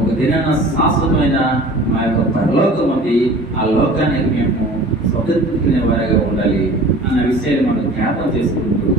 ఒక దినాన శాశ్వతమైన మా యొక్క పరలోకం ఉంది, ఆ లోకానికి మేము స్వతంత్రుకునే వారిగా ఉండాలి అన్న విషయాన్ని మనం జ్ఞాపకం చేసుకుంటూ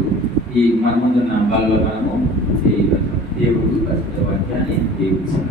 ఈ మన ముందున్న బాల్లో మనము చేయగలుగుతాం. దేవుడు పరిశుద్ధ వాక్యాన్ని దీవించిన